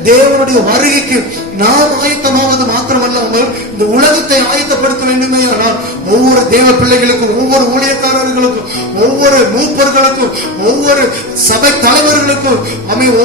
தேவனுடைய வருகைக்கு நாம் ஆயத்தமாவது மாத்திரமல்லாமல் இந்த உலகத்தை ஆயத்தப்படுத்த வேண்டுமே. ஆனால் ஒவ்வொரு தேவ பிள்ளைகளுக்கும், ஒவ்வொரு ஊழியக்காரர்களுக்கும், ஒவ்வொரு மூப்பர்களுக்கும், ஒவ்வொரு சபை தலைவர்களுக்கும்,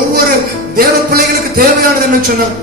ஒவ்வொரு தேவ பிள்ளைகளுக்கு தேவையானது என்ன சொன்னார்?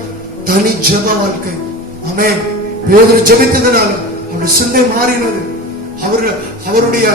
தனி ஜெப வாழ்க்கை. ஆமென். பேதுரு ஜெபித்ததனால அவருடைய சிந்தை மாறினது. அவருடைய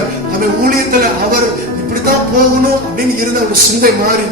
ஊழியத்துல அவர் இப்படித்தான் போகணும் அப்படின்னு இருந்த ஒரு சிந்தை மாறி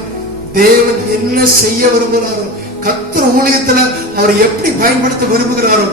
தேவன் என்ன செய்ய விரும்புகிறாரோ, கர்த்தர் ஊழியத்துல அவர் எப்படி பயன்படுத்த விரும்புகிறாரோ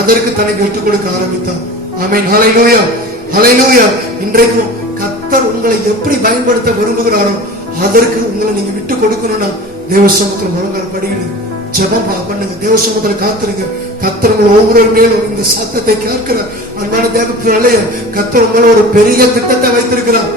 அதற்கு தன்னை விட்டுக் கொடுக்க ஆரம்பித்தார். ஆமென். ஹல்லேலூயா, ஹல்லேலூயா. இன்றைக்கும் கர்த்தர் உங்களை எப்படி பயன்படுத்த விரும்புகிறாரோ அதற்கு உங்களை நீங்க விட்டு கொடுக்கணும்னா தேவ சமூகத்தில் முழங்கால் படியிடு, ஜெபம் பண்ணுங்க, தேவ சமூகத்தில் காத்துருங்க. கர்த்தர் உங்கள் ஒவ்வொரு மேலும் இந்த சத்தத்தை கேட்கிற அன்பான தேவ பிள்ளையே, கர்த்தர் உங்களை ஒரு பெரிய திட்டத்தை வைத்திருக்கிறார்.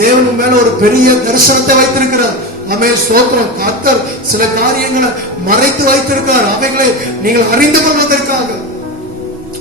தேவன் மேல ஒரு பெரிய தரிசனத்தை வைத்திருக்கிறார். ஆமென். ஸ்தோத்திரம். கர்த்தர் சில காரியங்களை மறைத்து வைத்திருக்கிறார். அவைகளை நீங்கள் அறிந்து கொள்வதற்காக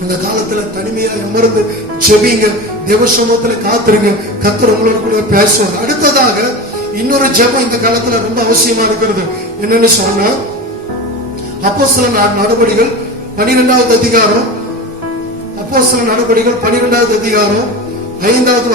இந்த காலத்துல தனிமையா அமர்ந்து ஜெபிங்க, தேவ சமூகத்துல காத்துருங்க. கர்த்தர் உங்களோட கூட பேசுவார். அடுத்ததாக இன்னொரு ஜெபம் இந்த காலத்துல ரொம்ப அவசியமா இருக்கிறது. என்னன்னு சொன்னா அப்போஸ்தலர் நடபடிகள் 12வது அதிகாரம், அப்போஸ்தலர் நடபடிகள் 12வது அதிகாரம் 5வது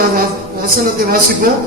வசனத்தை வாசிப்போம்.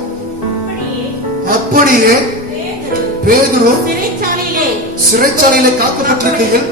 அப்படியே பேதுரு சிறைச்சாலையிலே காக்கப்பட்டிருக்கையில்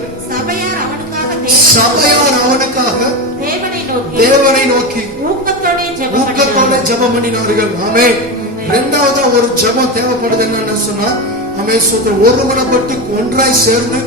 சபையார் அவனுக்காக தேவனை நோக்கி ஊக்கத்தோட ஜெபம் பண்ணினார்கள். ஆமென். இரண்டாவது ஒரு ஜெபம் தேவைப்படுது. என்னன்னு சொன்னா ஒருமனப்பட்டு ஒன்றாய் சேர்ந்து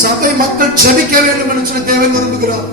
சபை மக்கள் ஜெபிக்க வேண்டும் என்று சொல்லி தேவன் விரும்புகிறார்.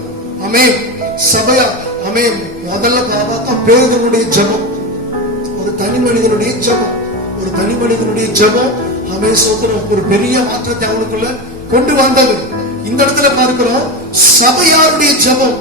ஆமென். சபையா ஆமென். முதல்ல பார்த்தா பேதுருடைய ஜெபம், ஒரு தனி மனிதனுடைய ஜெபம், ஒரு தனி மனிதனுடைய ஜெபம் ஆமென். சோதரம் ஒரு பெரிய மாற்றத்தை அவனுக்குள்ள கொண்டு வந்தது. இந்த இடத்துல பார்க்கிறோம் சபையாருடைய ஜெபம்,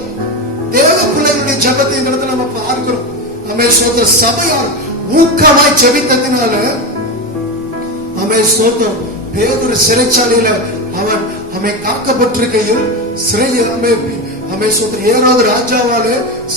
தேவ பிள்ளைகளுடைய ஜெபத்தை இந்த இடத்துல நம்ம பார்க்கிறோம். ஆமென். சோதரம் சபையார் ஊக்கமாய் ஜெபித்ததினால ஆமென். சோதரம் பேதுரு சிறைச்சாலையில அவன் காக்கப்பட்டிருக்கையில் சிறையில் ஏறாவது ராஜாவால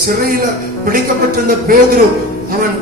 சிறையில பிடிக்கப்பட்டிருந்த பேதுரு அவன்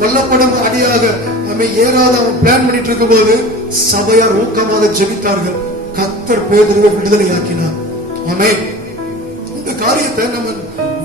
கொல்லப்படும் அடியாக ஏறாவது அவன் பிளான் பண்ணிட்டு இருக்கும் போது சபையார் ஊக்கமாக ஜெபித்தார்கள். கர்த்தர் பேதுருவை விடுதலையாக்கினார். ஆமென். இந்த காரியத்தை நம்ம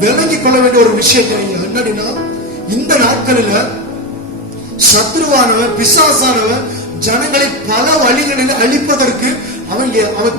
விளங்கிக் கொள்ள வேண்டிய ஒரு விஷயம் என்னன்னா, இந்த நாட்களில சத்ருவானவன் பிசாசானவன் ஜனங்களை பல வழிகளில் அழிப்பதற்கு அவன்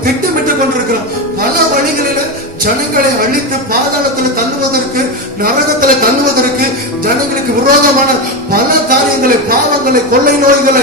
திட்டமிட்டுக் கொண்டிருக்கிறான். பல வழிகளில ஜனங்களை அழித்து பாதாளத்தில் தள்ளுவதற்கு, நரகத்தில் தள்ளுவதற்கு, ஜனங்களுக்கு விரோதமான பல காரியங்களை, பாவங்களை, கொள்ளை நோய்களை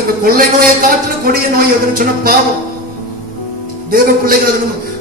இந்த கொள்ளை நோயை காட்டில கொடிய நோய் எதுன்னு சொன்ன பாவம். தேவ பிள்ளைகள்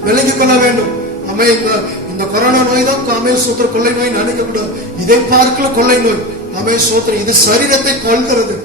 விளங்கிக் கொள்ள வேண்டும். இந்த கொரோனா நோய் தான் கொள்ளை நோய் நினைக்கக்கூடாது. இதை பார்க்கல கொள்ளை நோய். இது சரீரத்தை கொள்கிறது.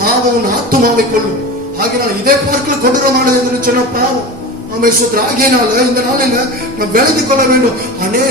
பாவம் ஆத்துமாவை கொள்ளும். ஆகினால் இதை பார்க்கல கொடூரமானது என்று சொன்ன பாவம். ஆகியனால இந்த நாளில நாம் விளங்கிக் கொள்ள வேண்டும்.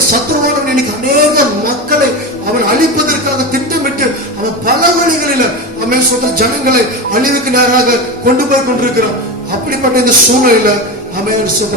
சத்ருவானவன் இன்னைக்கு அநேக மக்களை அவன் அழிப்பதற்காக திட்டமிட்டு அவன் பல வழிகளில ஜனங்களை அழிவுக்கு நேராக கொண்டு போய் கொண்டிருக்கிறான். அப்படிப்பட்ட இந்த சூழ்நிலையில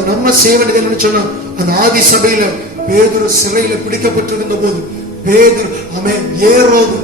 நம்ம செய்ய வேண்டியது சொன்னா, அந்த ஆதி சபையில பேதுரு சிறையில பிடிக்கப்பட்டிருந்த போது பேதுரு ஏரோது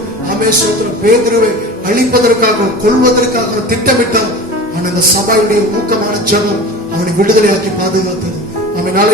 பேதுருவை அழிப்பதற்காக கொள்வதற்காக திட்டமிட்டான். ஆனா அந்த சபையுடைய ஊக்கமான ஜெபம் அவனை விடுதலையாக்கி பாதுகாத்தது. அதனால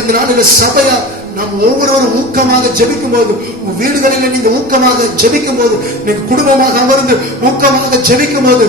இந்த நாளில சபையா நாம் ஒவ்வொருவரும் ஊக்கமாக ஜெபிக்கும் போது, வீடுகளில் நீங்க ஊக்கமாக ஜெபிக்கும் போது, நீங்க குடும்பமாக அமர்ந்து ஊக்கமாக ஜெபிக்கும் போது,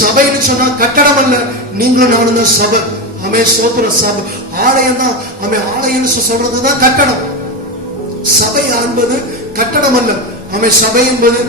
சபைன்னு சொன்னா கட்டடம் அல்ல, நீங்களும் நானும் தான் சபை. சோத்திர சபை ஆலயம் தான். ஆலயம் சொல்றதுதான் கட்டடம். சபை என்பது கட்டடம் அல்ல. சபை என்பது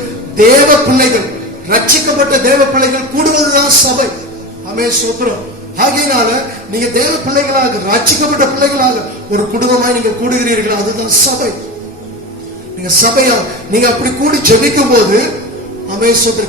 தேவ பிள்ளைகள், ரட்சிக்கப்பட்ட தேவ பிள்ளைகள் கூடுவதுதான் சபை. சோத்திரம். ஆகையினால நீங்க தேவ பிள்ளைகளாக, ரட்சிக்கப்பட்ட பிள்ளைகளாக ஒரு குடும்பமாய் நீங்க கூடுகிறீர்கள், அதுதான் சபை. நீங்க சபையா நீங்க அப்படி கூடி ஜெபிக்கும் போது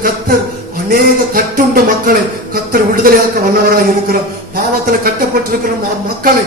கர்த்தர் அநேக கட்டுண்ட மக்களை கர்த்தர் விடுதலையாக்க வல்லவராய் இருக்கிறார். பாவத்துல கட்டப்பட்டிருக்கிற மக்களை,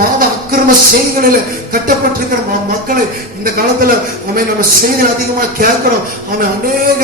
பாவ அக்கிரம செய்திகளில கட்டப்பட்டிருக்கிற மக்களை இந்த காலத்துல நம்ம செய்தி அதிகமா கேட்கிறோம். அநேக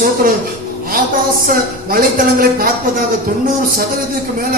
சோத்திரம் ஆபாச வலைதளங்களை பார்ப்பதாக 90% மேல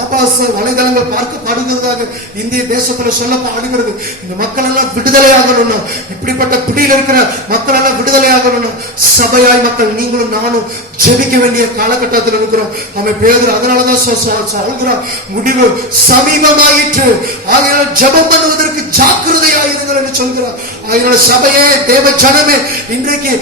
ஆபாச வலைதளங்கள் பார்க்கப்படுகிறதாக இந்திய தேசத்துல சொல்லப்படுகிறது. இந்த மக்கள் எல்லாம் விடுதலையாகணும். இப்படிப்பட்ட பிடியில் இருக்கிற மக்கள் எல்லாம் விடுதலையாகணும். சபையாய் மக்கள் நீங்களும் நானும் ஜெபிக்க வேண்டிய காலகட்டத்தில் இருக்கிறோம். பேதுரு அதனாலதான் சொல்கிறார், முடிவு சமீபமாயிற்று, ஆகையால் ஜெபம் பண்ணுவதற்கு ஜாக்கிரதையாயிருங்கள் என்று சொல்கிறார். அதனால சபையே, தேவ ஜனமே, இன்றைக்கு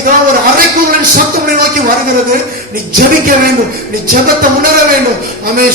இதோ ஒரு அறைக்கூவலின் சத்தம் நோக்கி வருகிறது. நீ ஜெபிக்க வேண்டும், நீ ஜெபத்தை உணர வேண்டும்.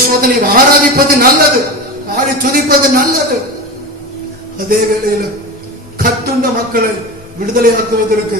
சோதனை ஆராதிப்பது நல்லது, ஆடி துதிப்பது நல்லது. அதே வேளையில கட்டுண்ட மக்களை விடுதலையாக்குவதற்கு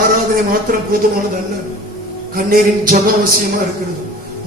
ஆராதனை மாத்திரம் போதுமானது அல்ல. கண்ணீரின் ஜெபம் அவசியமா இருக்கிறது.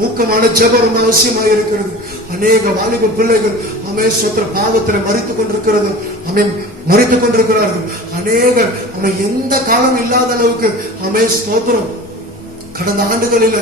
ஊக்கமான ஜெபம் ரொம்ப அவசியமா இருக்கிறது. அநேக வாலிப பிள்ளைகள் சோத்திர பாவத்தில் மறித்துக் கொண்டிருக்கிறது, மறித்துக் கொண்டிருக்கிறார்கள். அநேகர் எந்த காலம் இல்லாத அளவுக்கு ஸ்தோத்திரம் கடந்த ஆண்டுகளில்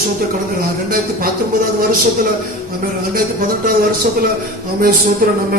சோத்திர கடந்த 2019 வருஷத்துல 2018 வருஷத்துல சோத்திரம் நம்ம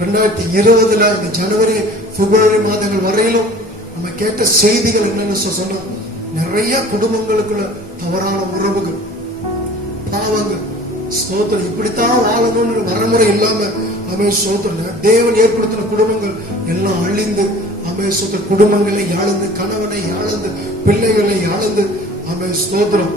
2020 இந்த ஜனவரி பிப்ரவரி மாதங்கள் வரையிலும் நம்ம கேட்ட செய்திகள் என்னன்னு சொன்னா, நிறைய குடும்பங்களுக்குள்ள தவறான உறவுகள், பாவங்கள், ஸ்தோத்திரம் இப்படித்தான் வாழணும்னு வரமுறை இல்லாம சோத்திரம் தேவன் ஏற்படுத்தின குடும்பங்கள் எல்லாம் அழிந்து சோத்திர குடும்பங்களை யாழ்ந்து, கணவனை யாழ்ந்து, பிள்ளைகளை யாழ்ந்து ஸ்தோத்திரம்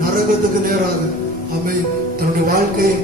நரகத்துக்கு நேராக தன்னுடைய வாழ்க்கையை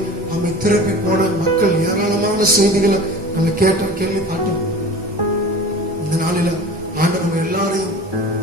திருப்பி போன மக்கள் ஏராளமான செய்திகளை நம்ம கேட்டோம், கேள்வி பார்த்தோம். இந்த நாளில ஆண்டவர் எல்லாரையும்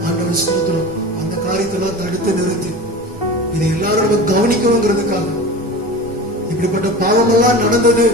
ஆண்டவர் ஸ்தோத்திரம் அந்த காரியத்தை தடுத்து நிறுத்தி இதை எல்லாரும் நம்ம கவனிக்கணுங்கிறதுக்காக, இப்படிப்பட்ட பாவம் எல்லாம் நடந்தது,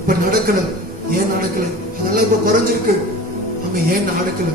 இப்ப நடக்கல, ஏன் நடக்கல, அதெல்லாம் இப்ப குறைஞ்சிருக்கு, ஏன் நடக்கல,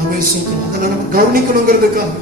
அதெல்லாம் நம்ம கவனிக்கணுங்கிறதுக்காக,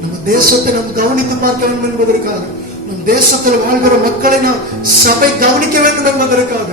நம்ம தேசத்தை நம்ம கவனித்து பார்க்க வேண்டும் என்பதற்காக, நம் தேசத்தில் வாழ்கிற மக்களை நாம் சபை கவனிக்க வேண்டும் என்பதற்காக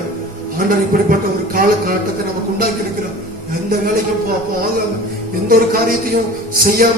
ஆண்டவர் இப்படிப்பட்ட ஒரு காலகட்டத்தை நமக்கு உண்டாக்கி இருக்கிறோம். எந்த வேலைக்கும் போகாம, எந்த ஒரு காரியத்தையும் செய்யாம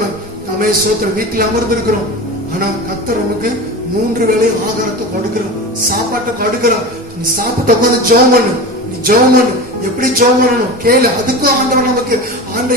சோத்திரம் வீட்டில் அமர்ந்து இருக்கிறோம். ஆனா கர்த்தர் நமக்கு 3 வேளை ஆகாரத்தை கொடுக்கிறோம், சாப்பாட்டை கொடுக்கிறோம். நீ சாப்பிட்ட உட்காந்து ஜெபம் பண்ணு, நீ ஜெபம் பண்ணு. எப்படி ஜெபம் பண்ணணும் கேளு. அதுக்கும் ஆண்டவர் நமக்கு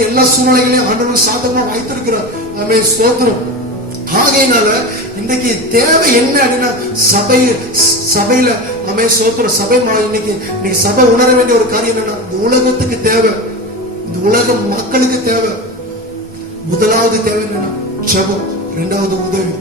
எல்லா சூழ்நிலைகளையும் ஆண்டவர் சாதகமா வைத்திருக்கிறார். ஸ்தோத்திரம். ஆகையினால இன்னைக்கு தேவை என்ன அப்படின்னா, சபையில சோத்திரம் சபை இன்னைக்கு சபை உணர வேண்டிய ஒரு காரியம் என்னன்னா, இந்த உலகத்துக்கு தேவை, இந்த உலக மக்களுக்கு தேவை. முதலாவது தேவை என்னன்னா ஜெபம், 2வது உதவி.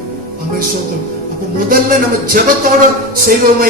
சோத்திரம். அப்ப முதல்ல நம்ம ஜெபத்தோட செய்வோமே,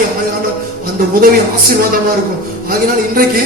அந்த உதவி ஆசீர்வாதமா இருக்கும். ஆகினால் இன்றைக்கு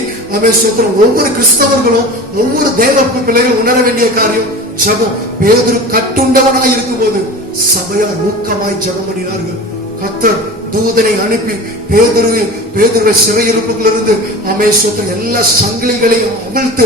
சோத்திரம் ஒவ்வொரு கிறிஸ்தவர்களும், ஒவ்வொரு தேவ பிள்ளைகள் உணர வேண்டிய காரியம் ஜெபம். பேதுரு கட்டுண்டவனாய் இருக்கும் போது சபையார் ஊக்கமாய் ஜெபம் பண்ணினார்கள். கர்த்தர் தூதனை அனுப்பி பேதுருவை சிறையிருப்புகளிலிருந்து சோத்திரம் எல்லா சங்கிலிகளையும் அவிழ்த்து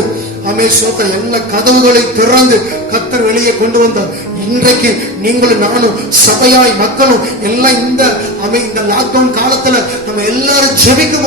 சோத்திரம் எல்லா கதவுகளை திறந்து கர்த்தர் வெளியே கொண்டு வந்தார். இன்றைக்கு நீங்களும் நானும் சபையாய் மக்களும் எல்லாம் இந்த லாக்டவுன் காலத்துல நம்ம எல்லாரும் ஜெபிக்கும்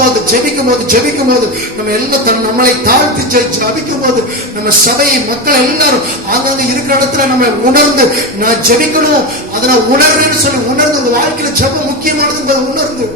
போது நம்ம எல்லாம் நம்மளை தாழ்த்தி ஜெபிக்கும் போது நம்ம சபையை மக்கள் எல்லாரும் அங்க இருக்கிற இடத்துல நம்ம உணர்ந்து, நான் ஜெபிக்கணும், அதை நான் உணர்றேன்னு சொல்லி உணர்ந்து, உங்க வாழ்க்கையில ஜெபம் முக்கியமானது உணர்ந்து,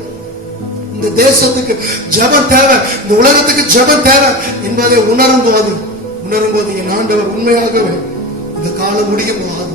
இந்த தேசத்துக்கு ஜெபம் தேவை, இந்த உலகத்துக்கு ஜெபம் தேவை என்பதை உணரும் போது என் ஆண்டவர் உண்மையாகவே இந்த காலம் முடியும் போது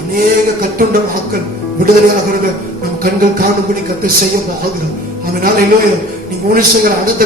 அநேக கட்டுண்ட மக்கள் விடுதலையாகிறத நம் கண்கள் காணும்படி கர்த்தர் செய்ய போகிறார். நீங்க ஊழியர்கள் அடுத்த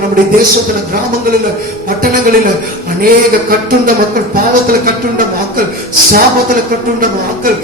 நம்முடைய தேசத்துல, கிராமங்களில, பட்டணங்களில அநேக கட்டுண்ட மக்கள், பாவத்துல கட்டுண்ட மக்கள், சாபத்துல கட்டுண்ட மக்கள்,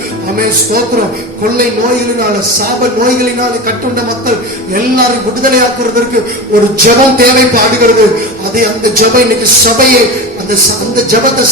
ஸ்தோத்திரம் கொள்ளை நோய்களினால, சாப நோய்களினால கட்டுண்ட மக்கள் எல்லாரும் விடுதலையாக்குறதற்கு ஒரு ஜெபம் தேவைப்படுகிறது. அதை அந்த ஜெபம் இன்னைக்கு சபையை, அந்த ஜெபத்தை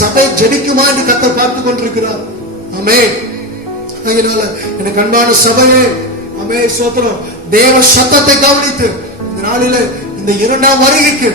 சபை ஜெபிக்குமா என்று கர்த்தர் பார்த்து கொண்டிருக்கிறார். அதனால எனக்கு அன்பான சபையே, சோத்திரம் தேவ சத்தத்தை கவனித்து இந்த நாளில இந்த 2ஆம் வருகைக்கு,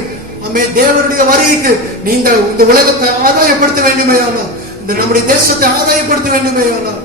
தேவனுடைய வருகைக்கு நீங்க இந்த உலகத்தை ஆதாயப்படுத்த வேண்டுமே ஆனால், இந்த நம்முடைய தேசத்தை ஆதாயப்படுத்த வேண்டுமே ஆனால்,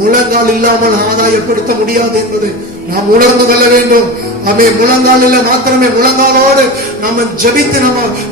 முழங்கால் இல்லாமல் ஆதாயப்படுத்த முடியாது என்பதை நாம் உணர்ந்து கொள்ள வேண்டும். முழங்காலில் மாத்திரமே, முழங்காலோடு நம்ம ஜெபித்து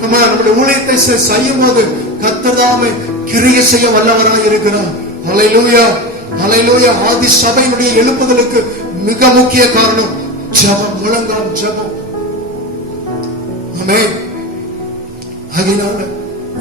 நம்முடைய ஊழியத்தை செய்யும் போது கர்த்தர் தாமே கிரியை செய்ய வல்லவராய் இருக்கிறார். ஹல்லேலூயா, ஹல்லேலூயா. ஆதி சபையினுடைய எழுப்புதலுக்கு மிக முக்கிய காரணம் ஜெபம், முழங்கால் ஜெபம். ஆமென். ஆகையினால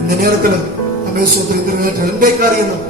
இந்த நேரத்துல ரெண்டே காரியம் தான்,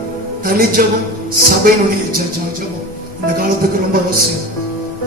தனி ஜெபம், சபையினுடைய ஜெபம் இந்த காலத்துக்கு ரொம்ப அவசியம்.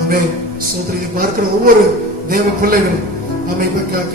ஆமென். சோதரியை பார்க்கிற ஒவ்வொரு தேவ பிள்ளைகளும்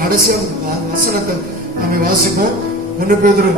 கடைசியா வசனத்தை நம்ம வாசிப்போம். 1 பேதுரு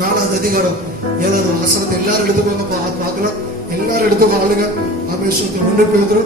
4வது அதிகாரம் 7வது வசனத்தை எல்லாரும் எடுத்துக்கோங்க, பார்க்கலாம். எல்லாரும் எடுத்துக்கோ ஆளுங்க. ஆமென். 1 பேதுரு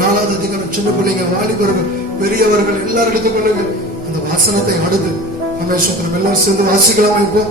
4வது அதிகாரம். சின்ன பிள்ளைங்க, வாலிபர்கள், பெரியவர்கள் எல்லாரும் எடுத்துக்கொள்ளுங்க அந்த வசனத்தை. அடுத்து ஆமென். எல்லாரும் சேர்ந்து வாசிக்கலாம். இப்போ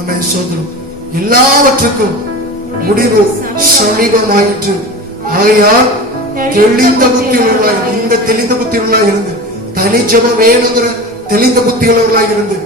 ஆமென். எல்லாவற்றுக்கும் முடிவு சமீபமாயிற்று. ஆகையால் தெளிந்த புத்தியுள்ளவர்களாய், இந்த தெளிந்த புத்தியுள்ளவர்களாய் இருந்து, தனி ஜெபம் வேணுங்கிற தெளிந்த புத்தியுள்ளவர்களாய் இருந்து,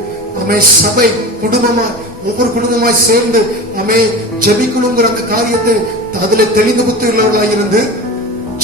ஆமென், சபை குடும்பமா ஒவ்வொரு குடும்பமாய் சேர்ந்து ஆமென் ஜெபிக்கணுங்கிற அந்த காரியத்தை அதுல தெளிந்த புத்தியுள்ளவர்களாய் இருந்து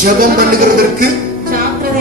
ஜெபம் பண்ணுகிறதற்கு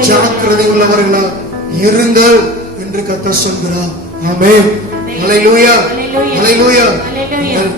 ஜாக்கிரதை உள்ளவர்களா இருங்கள் என்று கர்த்தர் சொல்கிறார். ஆமென். ஹல்லேலூயா, ஹல்லேலூயா.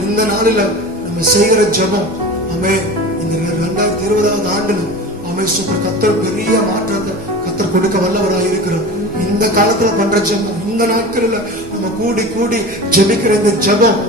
இந்த நாளில நம்ம செய்கிற ஜெபம் ஆமென், இந்த 2020வது ஆண்டுல ஆமென் கர்த்தர் பெரிய மாற்றத்தை கர்த்தர் கொடுக்க வல்லவராய் இருக்கிறார். இந்த காலத்துல பண்ற ஜெபம், இந்த நாட்களில் நம்ம கூடி கூடி ஜெபிக்கிற இந்த ஜெபம்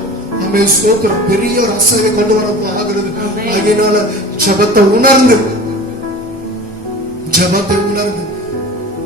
ஆமென் ஸ்தோத்திரம் பெரிய ஒரு அசைவை கொண்டு வர ஆகிறது. ஆகையினால ஜெபத்தை உணர்ந்து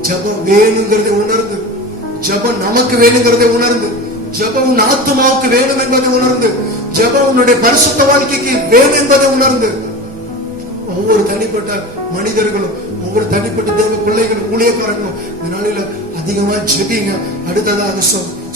ஜெபம் வேணுங்கிறதை உணர்ந்து, ஜெபம் நமக்கு வேணுங்கிறதை உணர்ந்து, ஜெபம் உன் ஆத்துமாவுக்கு வேணும் என்பதை உணர்ந்து, ஜெபம் உன்னுடைய பரிசுத்த வாழ்க்கைக்கு வேணும் என்பதை உணர்ந்து, ஒவ்வொரு தனிப்பட்ட மனிதர்களும், ஒவ்வொரு தனிப்பட்ட தேவ பிள்ளைகளும், ஊழியக்காரங்களும் இந்த நாளில அதிகமா ஜெபிங்க. அடுத்ததாக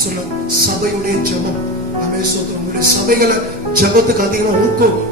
சொல்ல சபையுடைய ஜெபம். ஆமென் ஸ்தோத்திரம். உங்களுடைய சபைகளை ஜெபத்துக்கு அதிகமா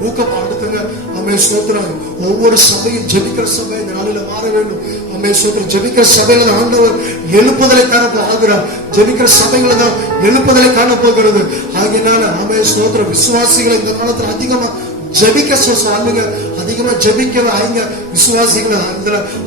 ஊக்கப்படுத்துங்க. ஆமென் ஸ்தோத்திரம். ஒவ்வொரு சபையும் ஜெபிக்கிற சபை இந்த நாளில மாற வேண்டும். ஆமென் ஸ்தோத்திரம். ஜெபிக்கிற சபைகளை ஆண்டவர் எழுப்புதலை காண ஆகிறார். ஜெபிக்கிற சபைகளை தான் எழுப்புதலை காண போகிறது. ஆகையினால ஆமென் ஸ்தோத்திரம் விசுவாசிகளை இந்த காலத்துல அதிகமா ஜெபிக்க சொல்லுங்க, அதிகமா ஜெபிக்க ஆயுங்க விசுவாசிகளை.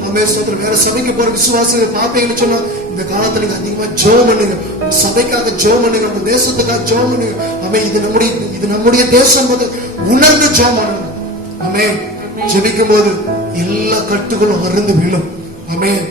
ஆமென் ஸ்தோத்திரம். வேற சபைக்கு போற விசுவாசிகளை பாப்பீங்கன்னு சொன்னா இந்த காலத்துல நீங்க அதிகமா ஜெபம் பண்ணுங்க, சபைக்காக ஜெபம் பண்ணுங்க, நம்ம தேசத்துக்காக ஜெபம் பண்ணுங்க. ஆமென். இது நம்முடைய தேசம் போது உணர்ந்து ஜெபம் பண்ணணும். ஆமென். ஜெபிக்கும் போது எல்லா கட்டுகளும் அருந்து விழும். ஆமென்.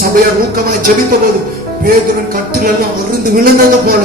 சபையார் ஊக்கமாய் ஜெபித்த போது பேதுருவின் கட்டுகள் எல்லாம் அருந்து விழுந்தது போல,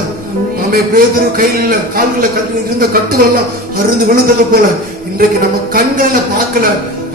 ஆமென், பேதுரு கையில கால்கள இருந்த கட்டுகள் எல்லாம் அருந்து விழுந்தது போல இன்றைக்கு நம்ம கண்கள்ல பார்க்கல,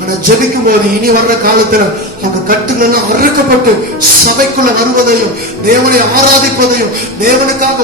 ஆனா ஜெபிக்கும் போது இனி வர்ற காலத்துல அவங்க கட்டுகள் எல்லாம் அறுக்கப்பட்டு சபைக்குள்ள வருவதையும், தேவனை ஆராதிப்பதையும், தேவனுக்காக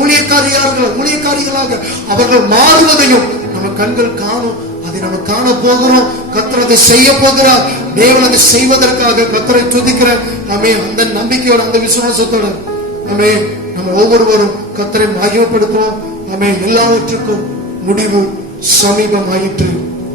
ஊழியக்காரிகளாக அவர்கள் மாறுவதையும் நம்ம கண்கள் காணும். அதை நம்ம காண போகிறோம். கர்த்தர் அதை செய்ய போகிறார். தேவன் அதை செய்வதற்காக கர்த்தரை துதிக்கிறார். ஆமென். அந்த நம்பிக்கையோட, அந்த விசுவாசத்தோட ஆமென் நம்ம ஒவ்வொருவரும் கர்த்தரை மகிமைப்படுத்துவோம். ஆமென். எல்லாவற்றுக்கும் முடிவு சமீபமாயிற்று.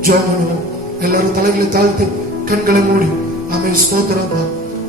ஜெபம் பண்ணுவோம். எல்லாரும் தலைகளை தாழ்த்தி கண்களை மூடி ஆமென் ஸ்தோத்திரம்.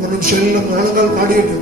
ஒரு நிமிஷம் எல்லாம் முழங்கால் பாடிட்டு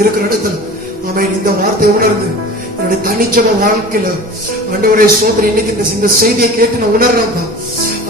இருக்கிற இடத்துல ஆமென் இந்த வார்த்தையை உணர்ந்து என்னுடைய தனிச்சப வாழ்க்கையில ஆண்டவரே ஸ்தோத்திரம், இன்னைக்கு இந்த செய்தியை கேட்டு நான் உணர்றேன்ப்பா.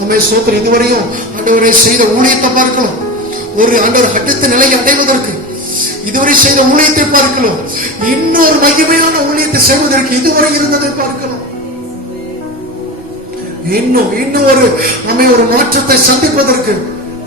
ஆமென் ஸ்தோத்திரம். இதுவரையும் ஆண்டவரே செய்த ஊழியத்தை பார்க்கலாம், ஒரு ஆண்டவர் அடுத்த நிலையை அடைவதற்கு இதுவரை செய்த ஊழியத்தை பார்க்கலாம், இன்னொரு மகிமையான ஊழியத்தை செய்வதற்கு இதுவரை இருந்ததை பார்க்கலாம், இன்னும் ஒரு மாற்றத்தை சந்திப்பதற்கு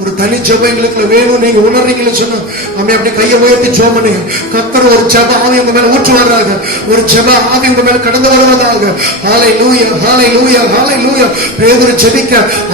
ஒரு தனி ஜெபம் எங்களுக்கு வேணும். நீங்க உணர்றீங்கன்னு சொன்னா அம்மே அப்படி கையை உயர்த்தி ஜெபம் பண்ணுங்க. கர்த்தர் ஒரு ஜெப ஆவி உங்க மேல ஊற்றுவாராக, ஒரு ஜெப ஆவி உங்க மேல கடந்து வருவதாக. ஹல்லேலூயா, ஹல்லேலூயா, ஹல்லேலூயா. பேதுரு ஜெபிக்க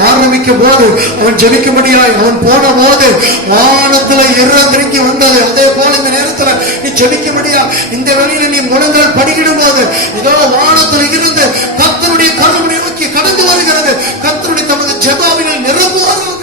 ஆரம்பிக்கும் போது, அவன் ஜெபிக்கும்படியாய் அவன் போன போது வானத்துல இறங்கி வந்தது. அதே போல இந்த நேரத்துல நீ ஜெபிக்கும்படியா இந்த வேளையில நீ முழங்கால் படிக்கிடும் போது இதோ வானத்துல இருந்து கர்த்தருடைய கருணை நோக்கி கடந்து வருகிறது. கர்த்தருடைய தமது ஜெபாவினால் நிரம்புவாராக.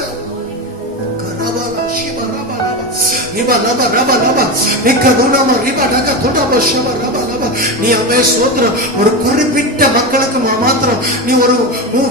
ஒரு குறிப்பிட்ட மக்களுக்கு மாத்திரம், நீ ஒரு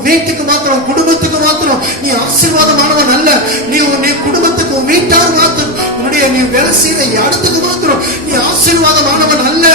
வீட்டுக்கு மாத்திரம், குடும்பத்துக்கு மாத்திரம் நீ ஆசீர்வாதமானவன் அல்ல. நீ குடும்பத்துக்கு வீட்டார் மாத்திரம், உன்னுடைய நீ வேலை செய்யற இடத்துக்கு மாத்திரம் நீ ஆசீர்வாதமானவன் அல்ல,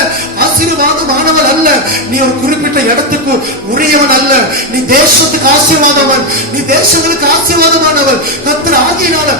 ஆசீர்வாதமானவன் அல்ல. நீ ஒரு குறிப்பிட்ட இடத்துக்கு உரியவன் அல்ல. நீ தேசத்துக்கு ஆசீர்வாதவன், நீ தேசங்களுக்கு ஆசீர்வாதமானவன். கர்த்தர் ஆகியனால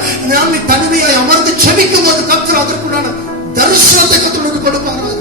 நீ தனிமையாய் அமர்ந்து ஜெபிக்கும் போது கர்த்தர் அதற்குண்டான தரிசனத்தை கர்த்தருக்கு கொடுப்பாராக.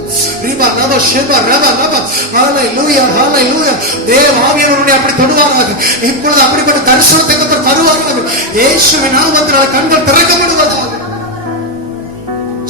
ரிபா லப ஷெபா ரபா லபா. ஹalleluya ஹalleluya. தேவ ஆவியானவருடைய அப்படி தொடுவாராக. இப்பொழுது அப்படிப்பட்ட தரிசனத்தை கர்த்தர் தருவாராக. இயேசுவின் நாமத்தினால கண்கள் திறக்கப்படுவதாக.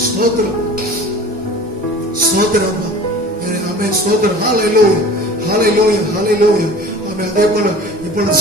ஸ்தோத்திரம் ஸ்தோத்திரம். ஆமென். ஸ்தோத்திரம். ஹalleluya ஹalleluya ஹalleluya. ஆமென். அதே போல இப்பொழுது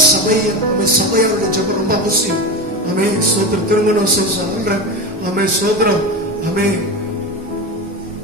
சபையாருடைய ஜெபம் ரொம்ப அவசியம். ஆமென். ஸ்தோத்திரம். திருமணம் சொல்றேன். ஆமென். ஸ்தோத்திரம். ஆமென்.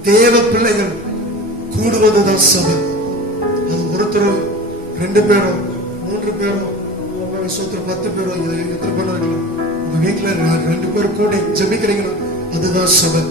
தேவ பிள்ளைகள் கூடுவதுதான் சபை. அது ஒருத்தர் 2 பேரோ 3 பேரோ சோத்திரம் 10 பேரோ எத்தனை பேரோ இருக்கலாம். உங்க வீட்டுல 2 பேர் கூடி ஜெபிக்கிறீங்களா, அதுதான் சபை.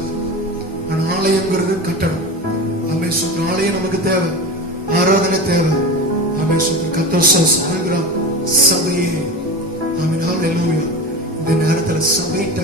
ஆனா ஆலயங்கிறது கட்டணம். ஆமென். சோத்திரம். ஆலயம் நமக்கு தேவை, ஆராதனை தேவை. ஆமென். சோத்திரம். கர்த்தர் சொல்கிறார் சபையே. ஆமென். ஹalleluya. இந்த நேரத்துல சபைட்ட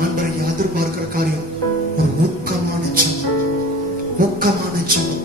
ஆண்டவரை எதிர்பார்க்கிற காரியம் ஒரு ஊக்கமான ஜெபம். ஊக்கமான ஜெபம்,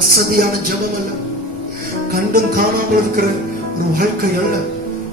அசதியான ஜெபம் அல்ல, கண்டும் காணாமல் இருக்கிற ஒரு வாழ்க்கை அல்ல.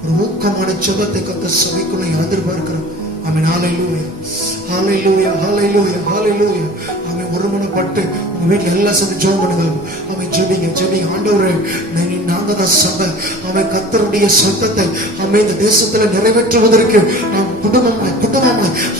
ஒரு ஊக்கமான ஜெபத்தை கர்த்தர் சபைக்குள்ள எதிர்பார்க்கிறோம். ஆமென். ஹalleluya ஹalleluya ஹalleluya ஹalleluya. ஆமென். ஒருமனப்பட்டு உங்க வீட்டுல எல்லாம் சேர்ந்து ஜெபம் பண்ணுங்க. ஆமென். ஜெபிங்க ஜெபிங்க. ஆண்டவரே நாங்க தான் சபை. ஆமென். கர்த்தருடைய சத்தத்தை ஆமென் இந்த தேசத்துல நிறைவேற்றுவதற்கு நாம் குடும்பமாய்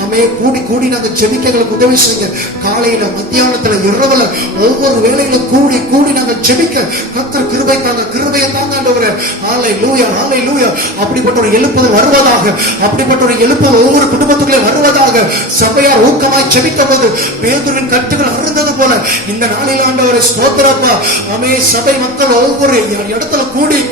ஆமென் கூடி கூடி நாங்க ஜெபிக்க உதவி செய்யுங்க. காலையில மத்தியானத்துல இரவுல ஒவ்வொரு வேளையில கூடி கூடி நாங்க ஜெபிக்க கர்த்தர் கிருபை தாங்க, கிருபையை தாங்க ஆண்டவரே. ஹalleluya ஹalleluya. அப்படிப்பட்ட ஒரு எழுப்புதல் வருவதாக, அப்படிப்பட்ட ஒரு எழுப்புதல் ஒவ்வொரு குடும்பத்துக்குள்ளே வருவதாக. சபையார் ஊக்கமாய் ஜெபித்த போது பேதுருவின் கட்டுகள் அறுந்தது போல இந்த நாளில் ஆண்டவரே ஸ்தோத்திரப்பா. ஆமென். சபை மக்கள் ஒவ்வொரு இடத்துல கூடி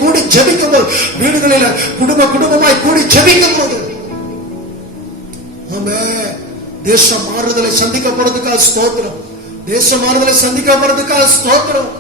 கூடி ஜெபிக்கும் போது, வீடுகளில குடும்பமாய் கூடி ஜெபிக்கும் போது ஆமென் தேச மாறுதலை சந்திக்கப்படுறதுக்காக ஸ்தோத்திரம். தேச மாறுதலை சந்திக்கப்படுறதுக்காக ஸ்தோத்திரம்.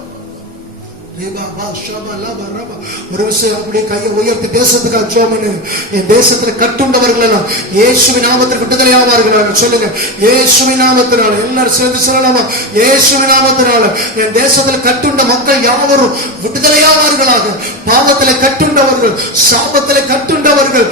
ஒரு விஷயம் அப்படியே கையை உயர்த்தி தேசத்துக்காக ஜெபம் பண்ணு. என் தேசத்துல கட்டுண்டவர்கள் எல்லாம் இயேசுவின் நாமத்தில் விடுதலை ஆவார்கள். சொல்லுங்க, இயேசுவின் நாமத்தினால. எல்லாரும் சேர்ந்து சொல்லலாமா? இயேசுவின் நாமத்தினால என் தேசத்துல கட்டுண்ட மக்கள் யாவரும் விடுதலை ஆவார்களாக. பாவத்திலே கட்டுண்டவர்கள், சாபத்திலே கட்டுண்டவர்கள்,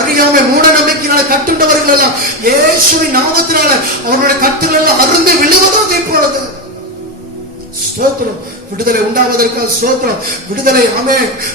அறியாமை மூட நம்பிக்கையினால கட்டுண்டவர்கள் எல்லாம் இயேசுவின் நாமத்தினால அவர்களுடைய கட்டுகள் எல்லாம் அருந்து விழுவதாக இப்பொழுது ஸ்தோத்திரம். விடுதலை உண்டாவதற்காக ஸ்தோத்திரம். விடுதலை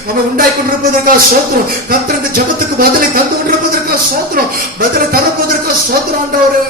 அவன் உண்டாய் கொண்டிருப்பதற்காக ஸ்தோத்திரம். கர்த்தர் ஜெபத்துக்கு பதிலை தந்து கொண்டிருப்பதற்காக ஸ்தோத்திரம். பதிலை தரப்பதற்காக ஸ்தோத்திரம் ஆண்டவரே.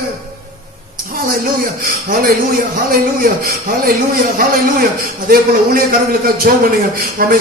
ஹalleluya ஹalleluya ஹalleluya ஹalleluya ஹalleluya. அதே போல ஊழியக்காரர்களுக்காக ஜெபம் பண்ணுங்க.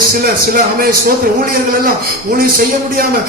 சில ஸ்தோத்திரம் ஊழியர்கள் எல்லாம் ஊழியம் செய்ய முடியாம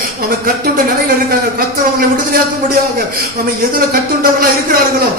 கட்டுண்ட நிலையில இருக்காங்க. கர்த்தர் அவங்களை விடுதலையாக்க முடியாத எதுல கட்டுண்டவர்களா இருக்கிறார்களோ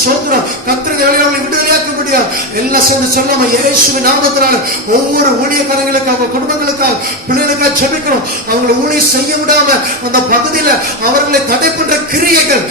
ஸ்தோத்திரம் கர்த்தர் அவங்களை விடுதலையாக்க முடியாது. எல்லாம் சேர்ந்து சொல்லாம இயேசுவின் நாமத்தினால ஒவ்வொரு ஊழியக்காரங்களுக்காக, குடும்பங்களுக்காக, பிள்ளைகளுக்காக ஜெபிக்கிறோம். அவங்களை ஊழியம் செய்ய முடியாம அந்த பகுதியில அவர்களை தடை பண்ற கிரியைகள்,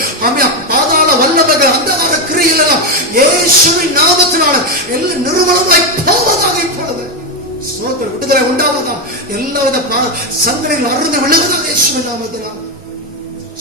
பாதாள வல்லமைகள், அந்த கிரியைகள் எல்லாம் இயேசுவின் நாமத்தினால எல்லாம் நிர்மலமாய் போவதாக இப்பொழுது ஸ்தோத்திரம். விடுதலை உண்டாவதா, எல்லாவித சங்கடைகள் அறுந்து விழுவதாக இயேசுவின் நாமத்தினால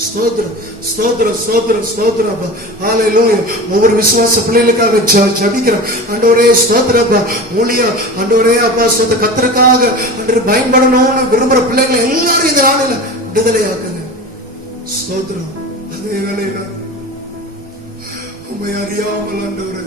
ஸ்தோத்திரம் ஸ்தோத்திரம் ஸ்தோத்திரம் ஸ்தோத்திரம். ஹalleluya. ஒவ்வொரு விசுவாச பிள்ளைகளுக்காக ஜெபிக்கிறோம் ஆண்டவரே. ஸ்தோத்திரம். ஊழியம் ஆண்டவரே அப்பா ஸ்தோத்திரம். கர்த்தருக்காக ஆண்டவரே பயன்படணும்னு விரும்புற பிள்ளைகளை எல்லாரும் இந்த நாளில விடுதலையாக்குங்க. ஸ்தோத்திரம். அதே வேளையில உம்மை அறியாமல் ஆண்டவரே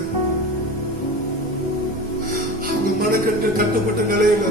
அவங்க மனக்கட்டு கட்டப்பட்ட நிலையில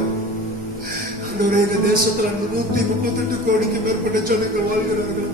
ஆண்டவரே இந்த தேசத்துல 138 கோடிக்கு மேற்பட்ட ஜனங்கள் வாழ்கிறார்கள்.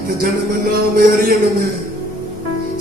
இந்த ஜனம் எல்லாம் அறியணுமே.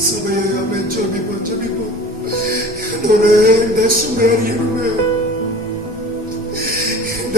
சபையை ஜெபிப்போம். ஆண்டவரே தேசமே அறியணுமே,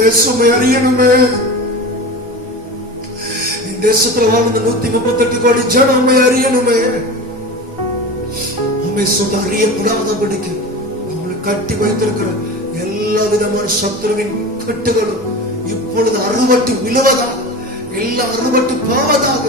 தேசமே அறியணுமே. தேசத்துல வாழ்ந்த 138 கோடி ஜனமே அறியணுமே. அறியக்கூடாதபடிக்கு அவங்களை கட்டி வைத்திருக்கிற எல்லா விதமான சத்துருவின் கட்டுகளும் இப்பொழுது அறுபட்டு விழுவதாக, எல்லாம் அறுபட்டு போவதாக.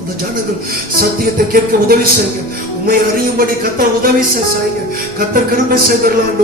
அந்த ஜனங்கள் சத்தியத்தை கேட்க உதவி செய்யுங்க. உண்மை அறியும்படி கர்த்தர் உதவி செய்யுங்க. கர்த்தர் கிருபை செய்தரலாம்.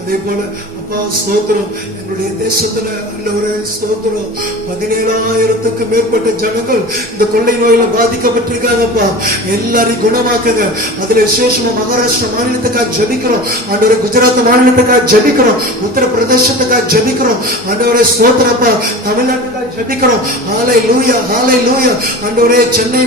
அதே போல அப்பா ஸ்தோத்திரம். எங்களுடைய தேசத்துல ஆண்டவரே ஸ்தோத்திரம் 17,000க்கு மேற்பட்ட ஜனங்கள் இந்த கொள்ளை நோயில பாதிக்கப்பட்டிருக்காங்கப்பா. எல்லாரையும் குணமாக்குங்க. அதுல விசேஷமா மகாராஷ்டிரா மாநிலத்துக்காக ஜெபிக்கிறோம் ஆண்டவரே, குஜராத் மாநிலத்துக்காக ஜெபிக்கிறோம், உத்தரப்பிரதேசத்துக்காக ஜெபிக்கிறோம் ஆண்டவரே ஸ்தோத்திரப்பா, தமிழ்நாட்டுக்காக ஜெபிக்கிறோம். ஹல்லேலூயா ஹல்லேலூயா ஆண்டவரே. சென்னை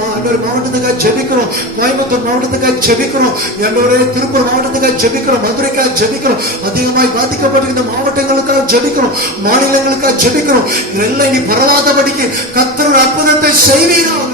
மாவட்டத்துக்காக ஜெபிக்கிறோம், கோயம்புத்தூர் மாவட்டத்துக்காக ஜெபிக்கிறோம் ஆண்டவரே, திருப்பூர் மாவட்டத்துக்காக ஜெபிக்கிறோம், மதுரைக்காக ஜெபிக்கிறோம், அதிகமாய் பாதிக்கப்பட்டிருக்கிற மாவட்டங்களுக்காக ஜெபிக்கிறோம், மாநிலங்களுக்காக ஜெபிக்கிறோம். இதெல்லாம் நீ பரவாதபடிக்கு கர்த்தர் அற்புதத்தை செய்வீராக.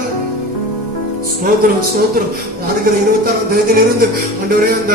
ஸ்தோத்திரம் ஸ்தோத்திரம். வருகிற 26ஆம் தேதியிலிருந்து ஆண்டவரே அந்த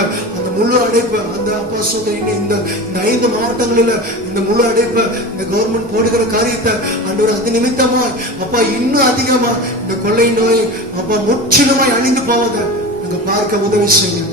முழு அடைப்பு அந்த அப்பா சொல்ற இந்த 5 மாவட்டங்களில் இந்த முழு அடைப்பு இந்த கவர்மெண்ட் போடுகிற காரியத்தை ஆண்டவரே அது நிமித்தமா அப்பா இன்னும் அதிகமா இந்த கொள்ளை நோய் அப்பா முற்றிலுமாய் அழிந்து போவதை நாங்க பார்க்க உதவி செய்யுங்க.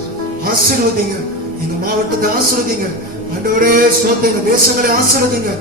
ஆசீர்வதிங்க எங்க மாவட்டத்தை, ஆசீர்வதிங்க ஆண்டவரே ஸ்தோத்திரம். எங்க தேசங்களை ஆசீர்வதிங்க,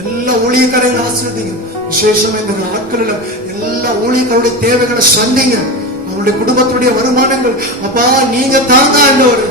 எல்லா ஊழியக்காரங்களை ஆசீர்வதிங்க. விசேஷமா இந்த நாட்களில் எல்லா ஊழியர்களுடைய தேவைகளை சந்திங்க. அவருடைய குடும்பத்துடைய வருமானங்கள் அப்பா நீங்க தாங்க ஆண்டவரே,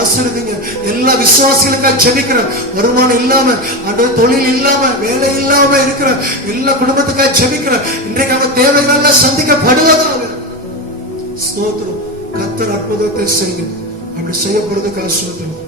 ஆசீர்வதிங்க. எல்லா விசுவாசிகளுக்காக ஜெபிக்கிறேன். வருமானம் இல்லாம ஆண்டவரே, தொழில் இல்லாம வேலை இல்லாம இருக்கிற எல்லா குடும்பத்துக்காக ஜெபிக்கிறேன். இன்றைக்கு அவங்க தேவைகள் எல்லாம் சந்திக்கப்படுவதாக. ஸ்தோத்திரம். கர்த்தர் அற்புதத்தை செய்யுங்க. அப்படி செய்யப்படுறதுக்காக ஸ்தோத்திரம்.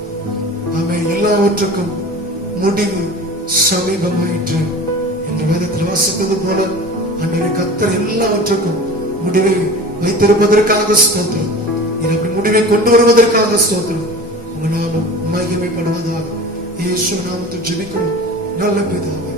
ஆமென். எல்லாவற்றுக்கும் முடிவு சமீபமாயிற்று என்று வேதத்தில் வாசித்தது போல ஆண்டவரே கர்த்தர் எல்லாவற்றுக்கும் முடிவை வைத்திருப்பதற்காக ஸ்தோத்திரம். அப்படி முடிவை கொண்டு வருவதற்காக ஸ்தோத்திரம். உங்க நாமம் மகிமைப்படுவதாக இயேசு நாமத்தில் ஜெபிக்கிறோம் நல்ல பிதாவே,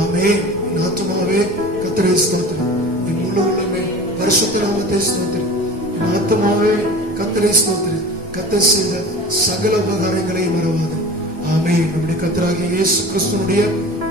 ஆமென். என் ஆத்துமாவே கர்த்தரை ஸ்தோத்திரம், என் முழு உள்ளமே பரிசுத்த நாமத்தை ஸ்தோத்திரம். என் ஆத்துமாவே கர்த்தரை ஸ்தோத்திரம், கர்த்தர் செய்த சகல உபகாரங்களையும் மறவாது. ஆமென். நம்முடைய கர்த்தராகிய இயேசு கிறிஸ்துவினுடைய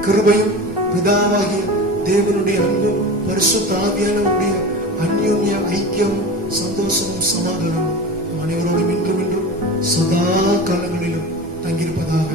கிருபையும் பிதாவாகிய தேவனுடைய அன்பும் பரிசுத்த ஆவியானவருடைய அந்யோன்ய ஐக்கியம் சந்தோஷமும் சமாதானமும் அனைவரோடும் இன்றும் இன்றும் சதா காலங்களிலும் தங்கியிருப்பதாக.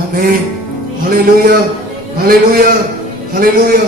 ஆமென். ஹல்லேலூயா ஹல்லேலூயா ஹல்லேலூயா.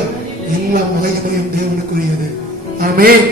எல்லா மகிமையும் தேவனுக்குரியது. ஆமென்.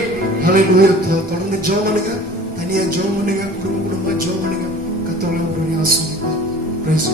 ஹல்லேலூயா. தொடர்ந்து ஜெபம் பண்ணுங்க, தனியா ஜெபம் பண்ணுங்க, குடும்பமா ஜெபம் பண்ணுங்க. கர்த்தர் உங்களை ஆசீர்வதிப்பார். பிரைஸ்